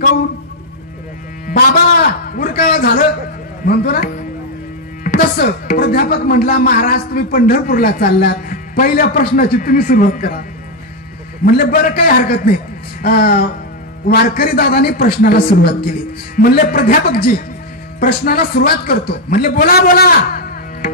काऊन? बाबा उरका झालं म्हणतो ना. तसं प्राध्यापक म्हटला, महाराज तुम्ही पंढरपूरला चाललात, पहिल्या प्रश्नाची तुम्ही सुरुवात करा. म्हणले बरं काही हरकत नाही. वारकरी दादाने प्रश्नाला सुरुवात केली. म्हणले प्राध्यापकजी प्रश्नाला सुरुवात करतो. म्हणले बोला बोला.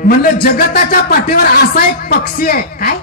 म्हणले जगताच्या पाठीवर असा एक पक्षी आहे, काय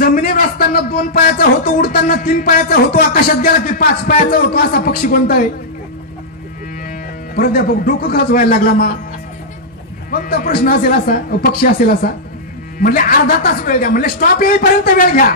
जमिनीवर असताना 2 पायाचा होतो, उडताना 3 पायाचा होतो, आकाशात गेला की 5 पायाचा होतो, असा पक्षी कोणता आहे? प्राध्यापक डोकं खाच व्हायला लागला मा. कोणता प्रश्न असेल असा, पक्षी असेल असा? म्हणले अर्धा तास वेळ द्या. म्हणले स्टॉप येईपर्यंत वेळ घ्या.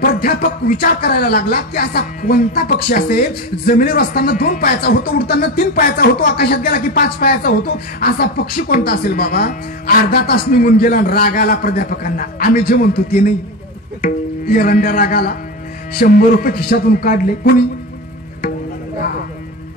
प्राध्यापक विचार करायला लागला की असा कोणता पक्षी असेल जमिनीवर असताना 2 पायाचा होतो, उडताना 3 पायाचा होतो, आकाशात गेला की 5 पायाचा होतो, असा पक्षी कोणता असेल बाबा? अर्धा तास निघून गेला आणि राग आला प्राध्यापकांना. आम्ही जे म्हणतो ते नाही. एरंड्या रागाला 100 रुपये खिशातून काढले. कोणी?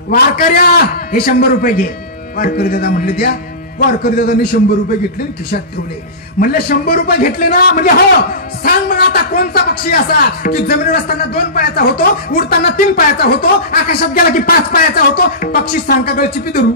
वारकऱ्या, हे 100 रुपये घे. वारकरी दादा म्हणले द्या. वारकरी दादांनी 100 रुपये घेतले खिशात ठेवले. म्हणले 100 रुपये घेतले ना? म्हणजे हो. सांग मग आता कोणता पक्षी असा की जमिनीवर असताना 2 पायाचा होतो, उडताना 3 पायाचा होतो, आकाशात गेला की 5 पायाचा होतो? पक्षी सांग का गळ चिपी धरू?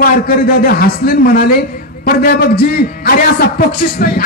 वारकरी दादा हसले म्हणाले, प्राध्यापकजी अरे असा पक्षीच नाही.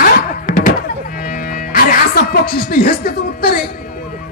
अरे असा पक्षीच नाही, हेच त्याचं उत्तर आहे.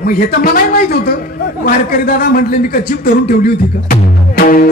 मग हे तर मलाही माहित होतं. वारकरी दादा म्हटले मी का जीप धरून ठेवली होती का?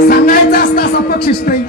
सांगायचं असतं असा पक्षीच नाही.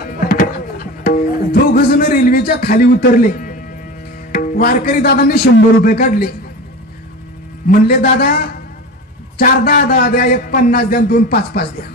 2 जण रेल्वेच्या खाली उतरले. वारकरी दादांनी 100 रुपये काढले. म्हणले दादा 4 10 द्या, 1 50 द्या, 2 5 द्या.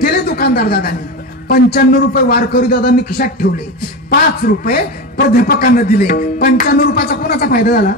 दिले दुकानदार दादांनी. 95 रुपये वारकरी दादांनी खिशात ठेवले. 5 रुपये प्राध्यापकांना दिले. 95 रुपयाचा कोणाचा फायदा झाला?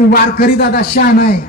वारकरी दादा शान आहे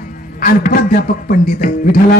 आणि प्राध्यापक पंडित आहे. विठ्ठला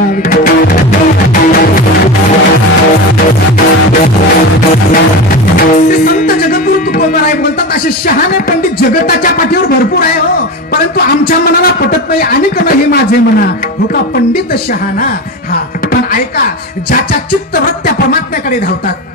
संत जगद्गुरु तुकोबाराय बोलतात असे शहाणे पंडित जगताच्या पाठीवर भरपूर आहे हो, परंतु आमच्या मनाला पटत नाही. आणि कन हे माझे म्हणा हो का पंडित शहाणा. हा पण ऐका, ज्याच्या चित्तवृत्त त्या परमात्म्याकडे धावतात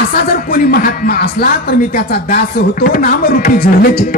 असा जर कोणी महात्मा असला तर मी त्याचा दास होतो. नामरूपी झरले चित्त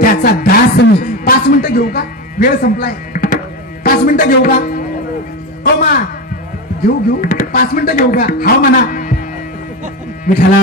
त्याचा दास मी. 5 मिनिटं घेऊ का? वेळ संपलाय. 5 मिनिटं घेऊ का? हो मा घेऊ 5 मिनिटं घेऊ का? हा म्हणा. विठ्ठला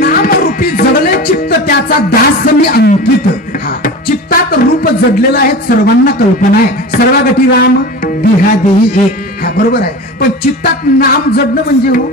नामरूपी जडले चित्त त्याचा दास मी अंकित. हा चित्तात रूप जडलेलं आहे, सर्वांना कल्पना आहे. सर्वागती राम देहा देही एक. हा बरोबर आहे. पण चित्तात नाम जडणं म्हणजे हो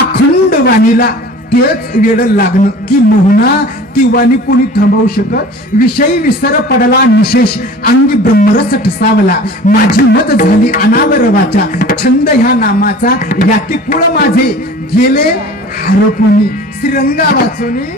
अखंड वाणीला तेच वेळ लागणं की मोहना ती वाणी कोणी थांबवू शकत? विषयी विसर पडला निशेष अंगी ब्रह्मरस ठसावला. माझी मत झाली अनावर वाचा छंद ह्या नामाचा याती कुळ माझे गेले हरपुनी श्रीरंगा वाचोनी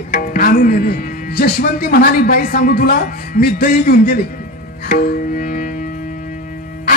आणून येणे. यशवंती म्हणाली बाई सांगू तुला मी दही घेऊन गेले.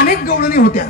अनेक गवळणी होत्या.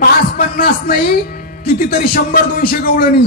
5-50 नाही कितीतरी 100-200 गवळणी.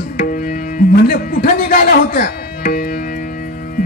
म्हणले कुठं निघाल्या होत्या?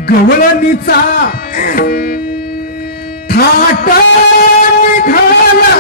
गवळणीचा थाट निघाला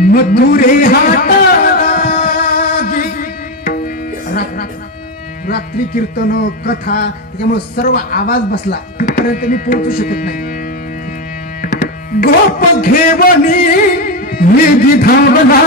मथुरे हाटा. रात्री कीर्तन कथा त्याच्यामुळे सर्व आवाज बसला. तिथपर्यंत मी पोहोचू शकत नाही. गोप घेवणी निधी धावला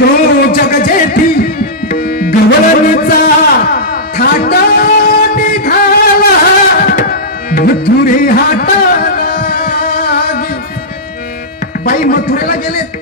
तो जगजेठी गवळणीचा थाटा निघाला मथुरे हाटा. बाई मथुरेला गेलेत.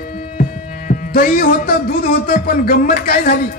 दही होतं, दूध होतं, पण गंमत काय झाली?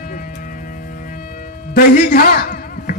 दही घ्या,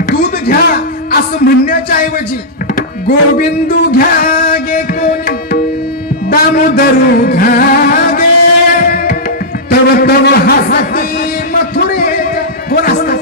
दूध घ्या असं म्हणण्याच्या ऐवजी गोविंदू घ्या गे कोणी दामोदरू घ्या गे तव तव हसती मथुरे. कोण असतात?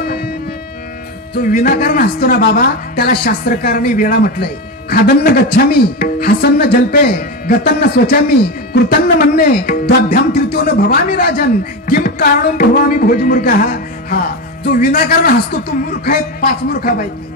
जो विनाकारण हसतो ना बाबा त्याला शास्त्रकाराने वेळा म्हटलंय. खादन्न गच्छामी हसन्न जल्पे गतन्न स्वचामी कृतन्न म्हणणे द्वाभ्याम तृतीयोन भवामी राजन किम कारणम भवामी भोजमूर्खः. हा जो विनाकारण हसतो तो मूर्ख आहे. 5 मूर्खापैकी.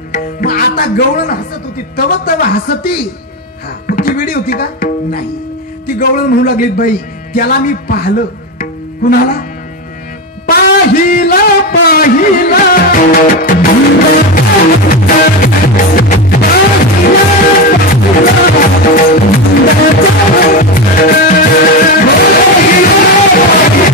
मग आता गवळण हसत होती. तव तव हसती. हा ती वेडी होती का? नाही. ती गवळण म्हणू लागलीत बाई त्याला मी पाहिलं. कुणाला? पाहिला पाहिला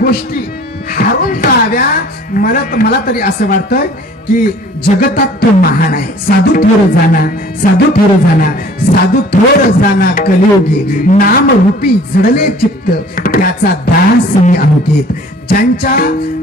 गोष्टी हारून जाव्या. मला तरी असं वाटतं की जगतात तो महान आहे. साधू थोर जाना, साधू थोर जाना, साधू थोर जाना कलियुगी, नाम रूपी जडले चित्त त्याचा दास मी अंकित. ज्यांच्या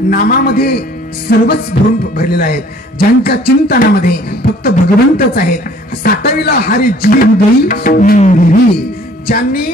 नामामध्ये सर्वच भरलेलं आहे, ज्यांच्या चिंतनामध्ये फक्त भगवंतच आहेत, साठविला हरी जी हृदयी निंदिरी, ज्यांनी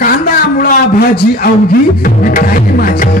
कांदा मुळा भाजी अवघी मिठाई माझी,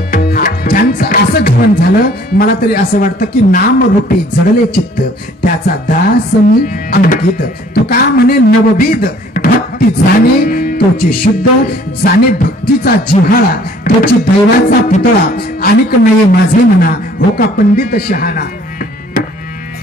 ज्यांचं असं जीवन झालं, मला तरी असं वाटतं की नाम रूपी जडले चित्त त्याचा दास मी अंकित. तो का म्हणे नवविध भक्ती जाणे तोची शुद्ध, जाणे भक्तीचा जिव्हाळा तोची दैवाचा पुतळा, अनिक नये माझे म्हणा हो का पंडित शहाणा.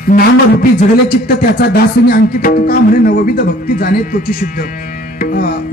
नामरूपी जडले चित्त त्याचा दास मी अंकित. तू का म्हणे नवविध भक्ती जाणे तोची शुद्ध.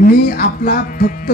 मी आपला फक्त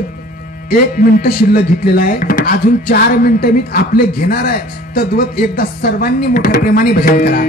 1 मिनिट शिल्लक घेतलेला आहे, अजून 4 मिनिटं मी आपले घेणार आहे. तद्वत एकदा सर्वांनी मोठ्या प्रेमाने भजन करा.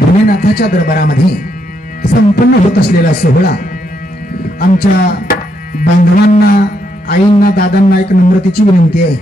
भोलेनाथाच्या दरबारामध्ये संपन्न होत असलेला सोहळा. आमच्या बांधवांना, आईंना, दादांना एक नम्रतेची विनंती आहे.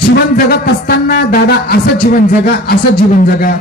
जीवन जगत असताना दादा असं जीवन जगा, असं जीवन जगा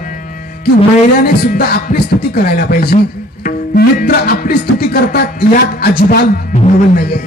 की वैराने सुद्धा आपली स्तुती करायला पाहिजे. मित्र आपली स्तुती करतात यात अजिबात नवल नाहीये.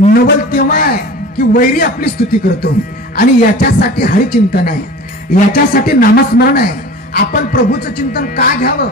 नवल तेव्हा आहे की वैरी आपली स्तुती करतो, आणि याच्यासाठी हरिचिंतन आहे, याच्यासाठी नामस्मरण आहे. आपण प्रभूचं चिंतन का घ्यावं?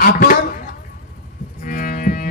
आपण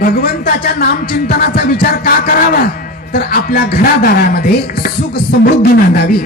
भगवंताच्या नामचिंतनाचा विचार का करावा? तर आपल्या घरादारामध्ये सुख समृद्धी नांदावी,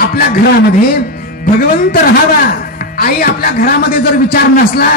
आपल्या घरामध्ये भगवंत राहावा. आई आपल्या घरामध्ये जर विचार नसला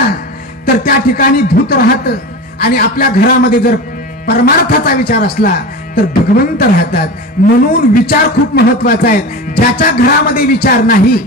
तर त्या ठिकाणी भूत राहत, आणि आपल्या घरामध्ये जर परमार्थाचा विचार असला तर भगवंत राहतात. म्हणून विचार खूप महत्वाचा आहे. ज्याच्या घरामध्ये विचार नाही,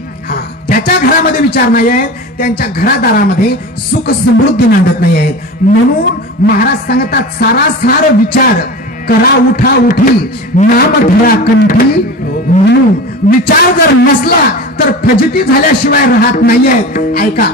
ज्याच्या घरामध्ये विचार नाही आहेत, त्यांच्या घरादारामध्ये सुख समृद्धी नांदत नाही आहेत. म्हणून महाराज सांगतात, सारासार विचार करा उठा उठी, नाम धरा कंठी. म्हणून विचार जर नसला तर फजिती झाल्याशिवाय राहत नाहीये. ऐका,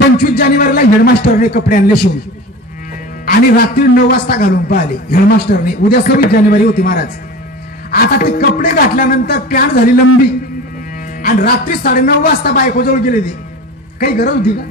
25 जानेवारीला हेडमास्टरने कपडे आणले शिवून, आणि रात्री 9 वाजता घालून पाहिले हेडमास्टरने. उद्या 26 जानेवारी होती महाराज. आता ते कपडे घातल्यानंतर पॅन्ट झाली लंबी, आणि रात्री 9:30 वाजता बायको जवळ गेले. ती काही गरज होती का?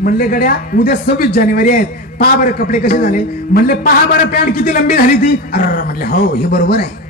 म्हणले गड्या उद्या 26 जानेवारी आहेत, पहा बरं कपडे कसे झाले. म्हणले पहा बरं पॅन्ट किती लंबी झाली ती. अरे म्हणले हो हे बरोबर आहे.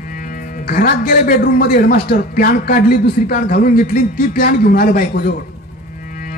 घरात गेले बेडरूम मध्ये, हेडमास्टर पॅन्ट काढली, दुसरी पॅन्ट घालून घेतली, ती पॅन्ट घेऊन आलं बायको जवळ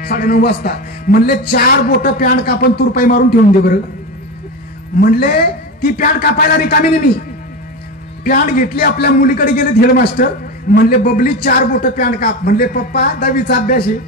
9:30 वाजता. म्हणले 4 बोट पॅन्ट कापून तुरपाई मारून ठेवून दे बरं. म्हणले ती पॅन्ट कापायला रिकामी नाही. मी पॅन्ट घेतली, आपल्या मुलीकडे गेले हेडमास्टर. म्हणले बबली 4 बोट पॅन्ट काप. म्हणले पप्पा 10वीचा अभ्यास आहे.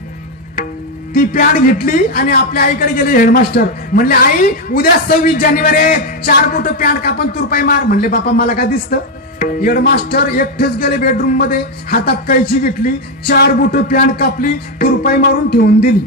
ती पॅन्ट घेतली आणि आपल्या आईकडे गेले हेडमास्टर. म्हणले आई उद्या 26 जानेवारी आहे, 4 बोट पॅन्ट कापून तुरपाई मार. म्हणले बापा मला काय दिसतं. हेडमास्टर एकटेच गेले बेडरूम मध्ये, हातात कैची घेतली, 4 बोट पॅन्ट कापली, तुरपाई मारून ठेवून दिली.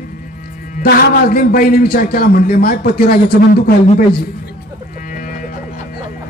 10 वाजले, बाईने विचार केला. म्हणले माय पतिराजाचं बंदूक व्हायला पाहिजे.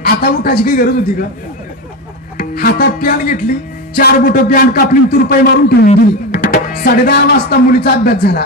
आता उठायची काही गरज होती का? हातात पॅन्ट घेतली, 4 बोट पॅन्ट कापली, तुरपाई मारून ठेवून दिली. 10:30 वाजता मुलीचा अभ्यास झाला.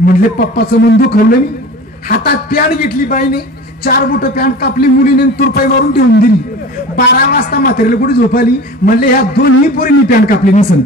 म्हणले पप्पाचं मन दुखवलं मी. हातात पॅन्ट घेतली बाईने, 4 बोट पॅन्ट कापली, मुलीने तुरपाई मारून ठेवून दिली. 12 वाजता म्हातारीला कुठे झोप आली. म्हणले ह्या दोन्ही पोरींनी पॅन्ट कापली नसन.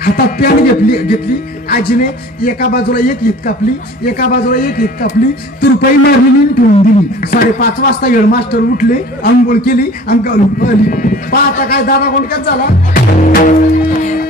हातात पेन घेतली आजीने, एका बाजूला एक ईद कापली, एका बाजूला एक ईद कापली, तुरपाई मारलेली ठेवून दिली. 5:30 वाजता हेडमास्टर उठले, आंघोळ केली, अंगावर पळली. पाहता काय दादा कोणत्याच झाला.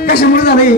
कशामुळे झालंय?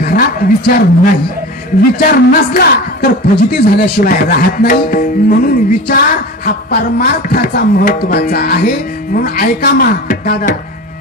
घरात विचार नाही. विचार नसला तर फजिती झाल्याशिवाय राहत नाही. म्हणून विचार हा परमार्थाचा महत्वाचा आहे. म्हणून ऐका मा दादा,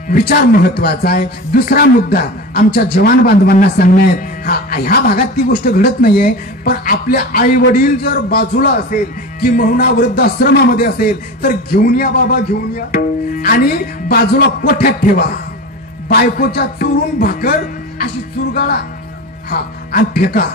विचार महत्वाचा आहे. दुसरा मुद्दा आमच्या जवान बांधवांना सांगण्यात, ह्या भागात ती गोष्ट घडत नाहीये, पण आपल्या आई वडील जर बाजूला असेल किंवा वृद्धाश्रमामध्ये असेल तर घेऊन या बाबा, घेऊन या आणि बाजूला कोठ्यात ठेवा. बायकोच्या चुरून भाकर अशी चुरगाळा आणि फेका,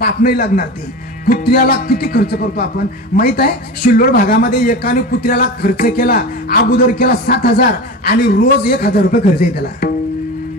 पाप नाही लागणार. ते कुत्र्याला किती खर्च करतो आपण माहित आहे? शिल्लोड भागामध्ये एकाने कुत्र्याला खर्च केला, अगोदर केला 7,000 आणि रोज 1,000 रुपये खर्च आहे त्याला.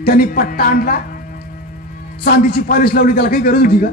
त्यांनी पट्टा आणला, चांदीची पॉलिश लावली, त्याला काही गरज होती का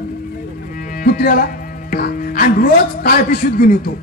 कुत्र्याला? आणि रोज काळ्या पिशवीत घेऊन येतो.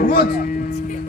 रोज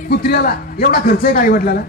कुत्र्याला एवढा खर्च आहे का आई वडिलाला?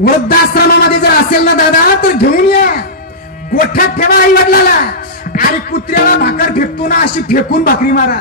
वृद्धाश्रमामध्ये जर असेल ना दादा तर घेऊन या, गोठ्यात ठेवा आई वडिलाला. आणि कुत्र्याला भाकर फेकतो ना, अशी फेकून भाकरी मारा.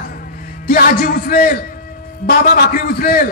ती आजी उचलेल, बाबा भाकरी उचलेल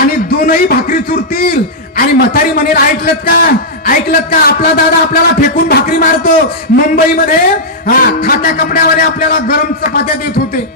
आणि दोनही भाकरी चुरतील. आणि म्हातारी म्हणेल, ऐकलत का आपला दादा आपल्याला फेकून भाकरी मारतो. मुंबईमध्ये खात्या कपड्यावाले आपल्याला गरम चपात्या देत होते,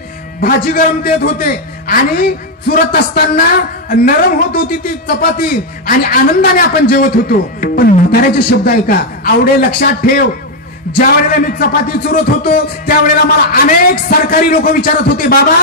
भाजी गरम देत होते आणि चुरत असताना नरम होत होती ती चपाती आणि आनंदाने आपण जेवत होतो. पण म्हाताऱ्याचे शब्द ऐका, आवडे लक्षात ठेव, ज्या वेळेला मी चपाती चुरत होतो त्यावेळेला मला अनेक सरकारी लोक विचारत होते, बाबा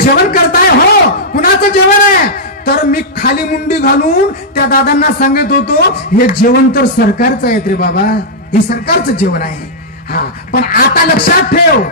जेवण करताय? हो. कुणाचं जेवण आहे? तर मी खाली मुंडी घालून त्या दादांना सांगत होतो, हे जेवण तर सरकारचं आहे रे बाबा, हे सरकारचं जेवण आहे. पण आता लक्षात ठेव,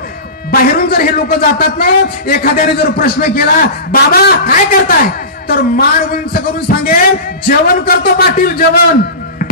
बाहेरून जर हे लोक जातात ना, एखाद्याने जर प्रश्न केला, बाबा काय करताय? तर मान उंच करून सांगेल, जेवण करतो पाटील, जेवण.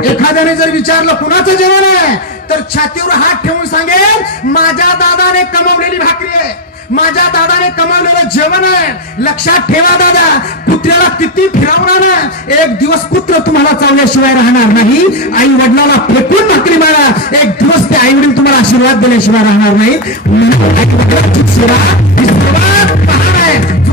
एखाद्याने जर विचारलं कुणाचं जेवण आहे तर छातीवर हात ठेवून सांगेल, माझ्या दादाने कमवलेली भाकरी आहे, माझ्या दादाने कमवलेलं जेवण आहे. लक्षात ठेवा दादा, कुत्र्याला किती फिरवणार ना, एक दिवस कुत्र तुम्हाला चावल्याशिवाय राहणार नाही. आई वडिलाला फेकून भाकरी मारा, एक दिवस ते आई वडील तुम्हाला आशीर्वाद दिल्याशिवाय राहणार नाही. आई वडिलांची सेवा ही सर्वात महान आहे. जो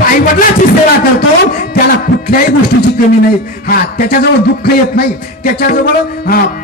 आई वडिलांची सेवा करतो त्याला कुठल्याही गोष्टीची कमी नाही. त्याच्याजवळ दुःख येत नाही, त्याच्याजवळ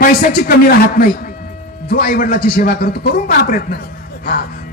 पैशाची कमी राहत नाही. जो आई वडिलांची सेवा करतो, करून पहा प्रयत्न,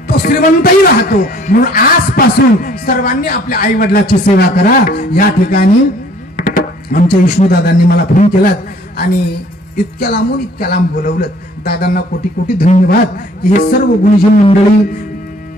तो श्रीमंतही राहतो. म्हणून आजपासून सर्वांनी आपल्या आई वडिलांची सेवा करा. या ठिकाणी आमच्या विष्णुदादांनी मला फोन केला आणि इतक्या लांब बोलवलं. दादांना कोटी कोटी धन्यवाद की हे सर्व गुणीजन मंडळी,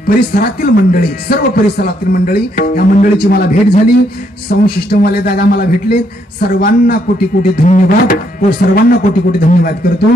परिसरातील मंडळी, सर्व परिसरातील मंडळी, या मंडळीची मला भेट झाली. साऊंड सिस्टम वाले दादा मला भेटले. सर्वांना कोटी कोटी धन्यवाद, सर्वांना कोटी कोटी धन्यवाद करतो.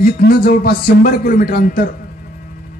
इथनं जवळपास 100 किलोमीटर अंतर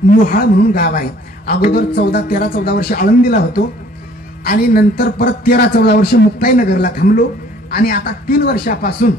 मोहाळ म्हणून गाव आहे. अगोदर 13-14 वर्ष आळंदीला होतो आणि नंतर परत 13-14 वर्ष मुक्ताईनगरला थांबलो आणि आता 3 वर्षापासून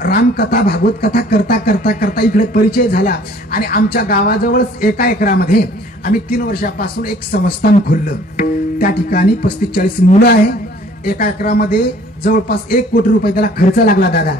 रामकथा भागवत कथा करता करता करता इकडे परिचय झाला. आणि आमच्या गावाजवळच एका एकरामध्ये आम्ही 3 वर्षापासून एक संस्थान खोललं. त्या ठिकाणी 35-40 मुलं आहे. एका एकरामध्ये जवळपास 1 कोटी रुपये त्याला खर्च लागला दादा,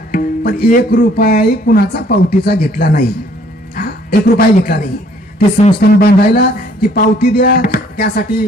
पण 1 रुपयाही कुणाचा पावतीचा घेतला नाही. 1 रुपया घेतला नाही. ते संस्थान बांधायला की पावती द्या, त्यासाठी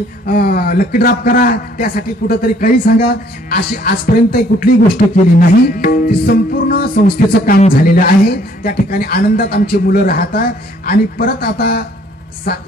लकी ड्राफ्ट करा, त्यासाठी कुठंतरी काही सांगा, अशी आजपर्यंत कुठलीही गोष्ट केली नाही. ती संपूर्ण संस्थेचं काम झालेलं आहे. त्या ठिकाणी आनंदात आमची मुलं राहतात. आणि परत आता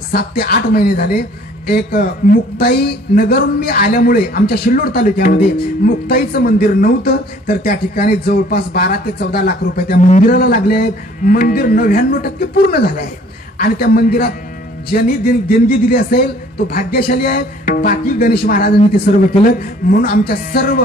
7 ते 8 महिने झाले एक मुक्ताई नगरून मी आल्यामुळे आमच्या शिल्लोड तालुक्यामध्ये मुक्ताईचं मंदिर नव्हतं, तर त्या ठिकाणी जवळपास 12 ते 14 लाख रुपये त्या मंदिराला लागले आहेत. मंदिर 99% पूर्ण झालं आहे आणि त्या मंदिरात ज्यांनी देणगी दिली असेल तो भाग्यशाली आहे. बाकी गणेश महाराजांनी ते सर्व केलं. म्हणून आमच्या सर्व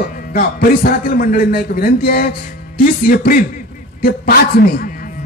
परिसरातील मंडळींना एक विनंती आहे, 30 एप्रिल ते 5 मे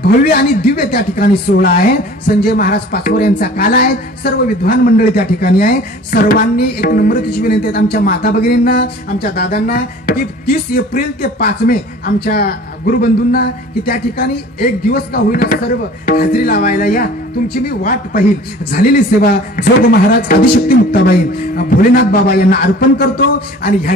भव्य आणि दिव्य त्या ठिकाणी सोहळा आहे. संजय महाराज पाचोर यांचा काल आहे. सर्व विद्वान मंडळी त्या ठिकाणी आहे. सर्वांनी एक नम्रतेची विनंती आहे आमच्या माता भगिनींना, आमच्या दादांना की 30 एप्रिल ते 5 मे आमच्या गुरुबंधूंना की त्या ठिकाणी एक दिवस का होईना सर्व हाजरी लावायला या. तुमची मी वाट पाहिल. झालेली सेवा जोग महाराज आदिशक्ती मुक्ताबाई भोलेनाथ बाबा यांना अर्पण करतो आणि ह्या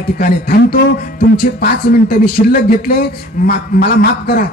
ठिकाणी थांबतो. तुमचे 5 मिनिटं मी शिल्लक घेतले, मला माफ करा.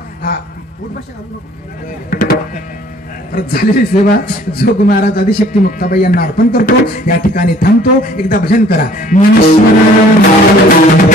परत झालेली सेवा जोग महाराज आदिशक्ती मुक्ताबाई यांना अर्पण करतो. या ठिकाणी थांबतो. एकदा भजन करा. ज्ञानेश्वर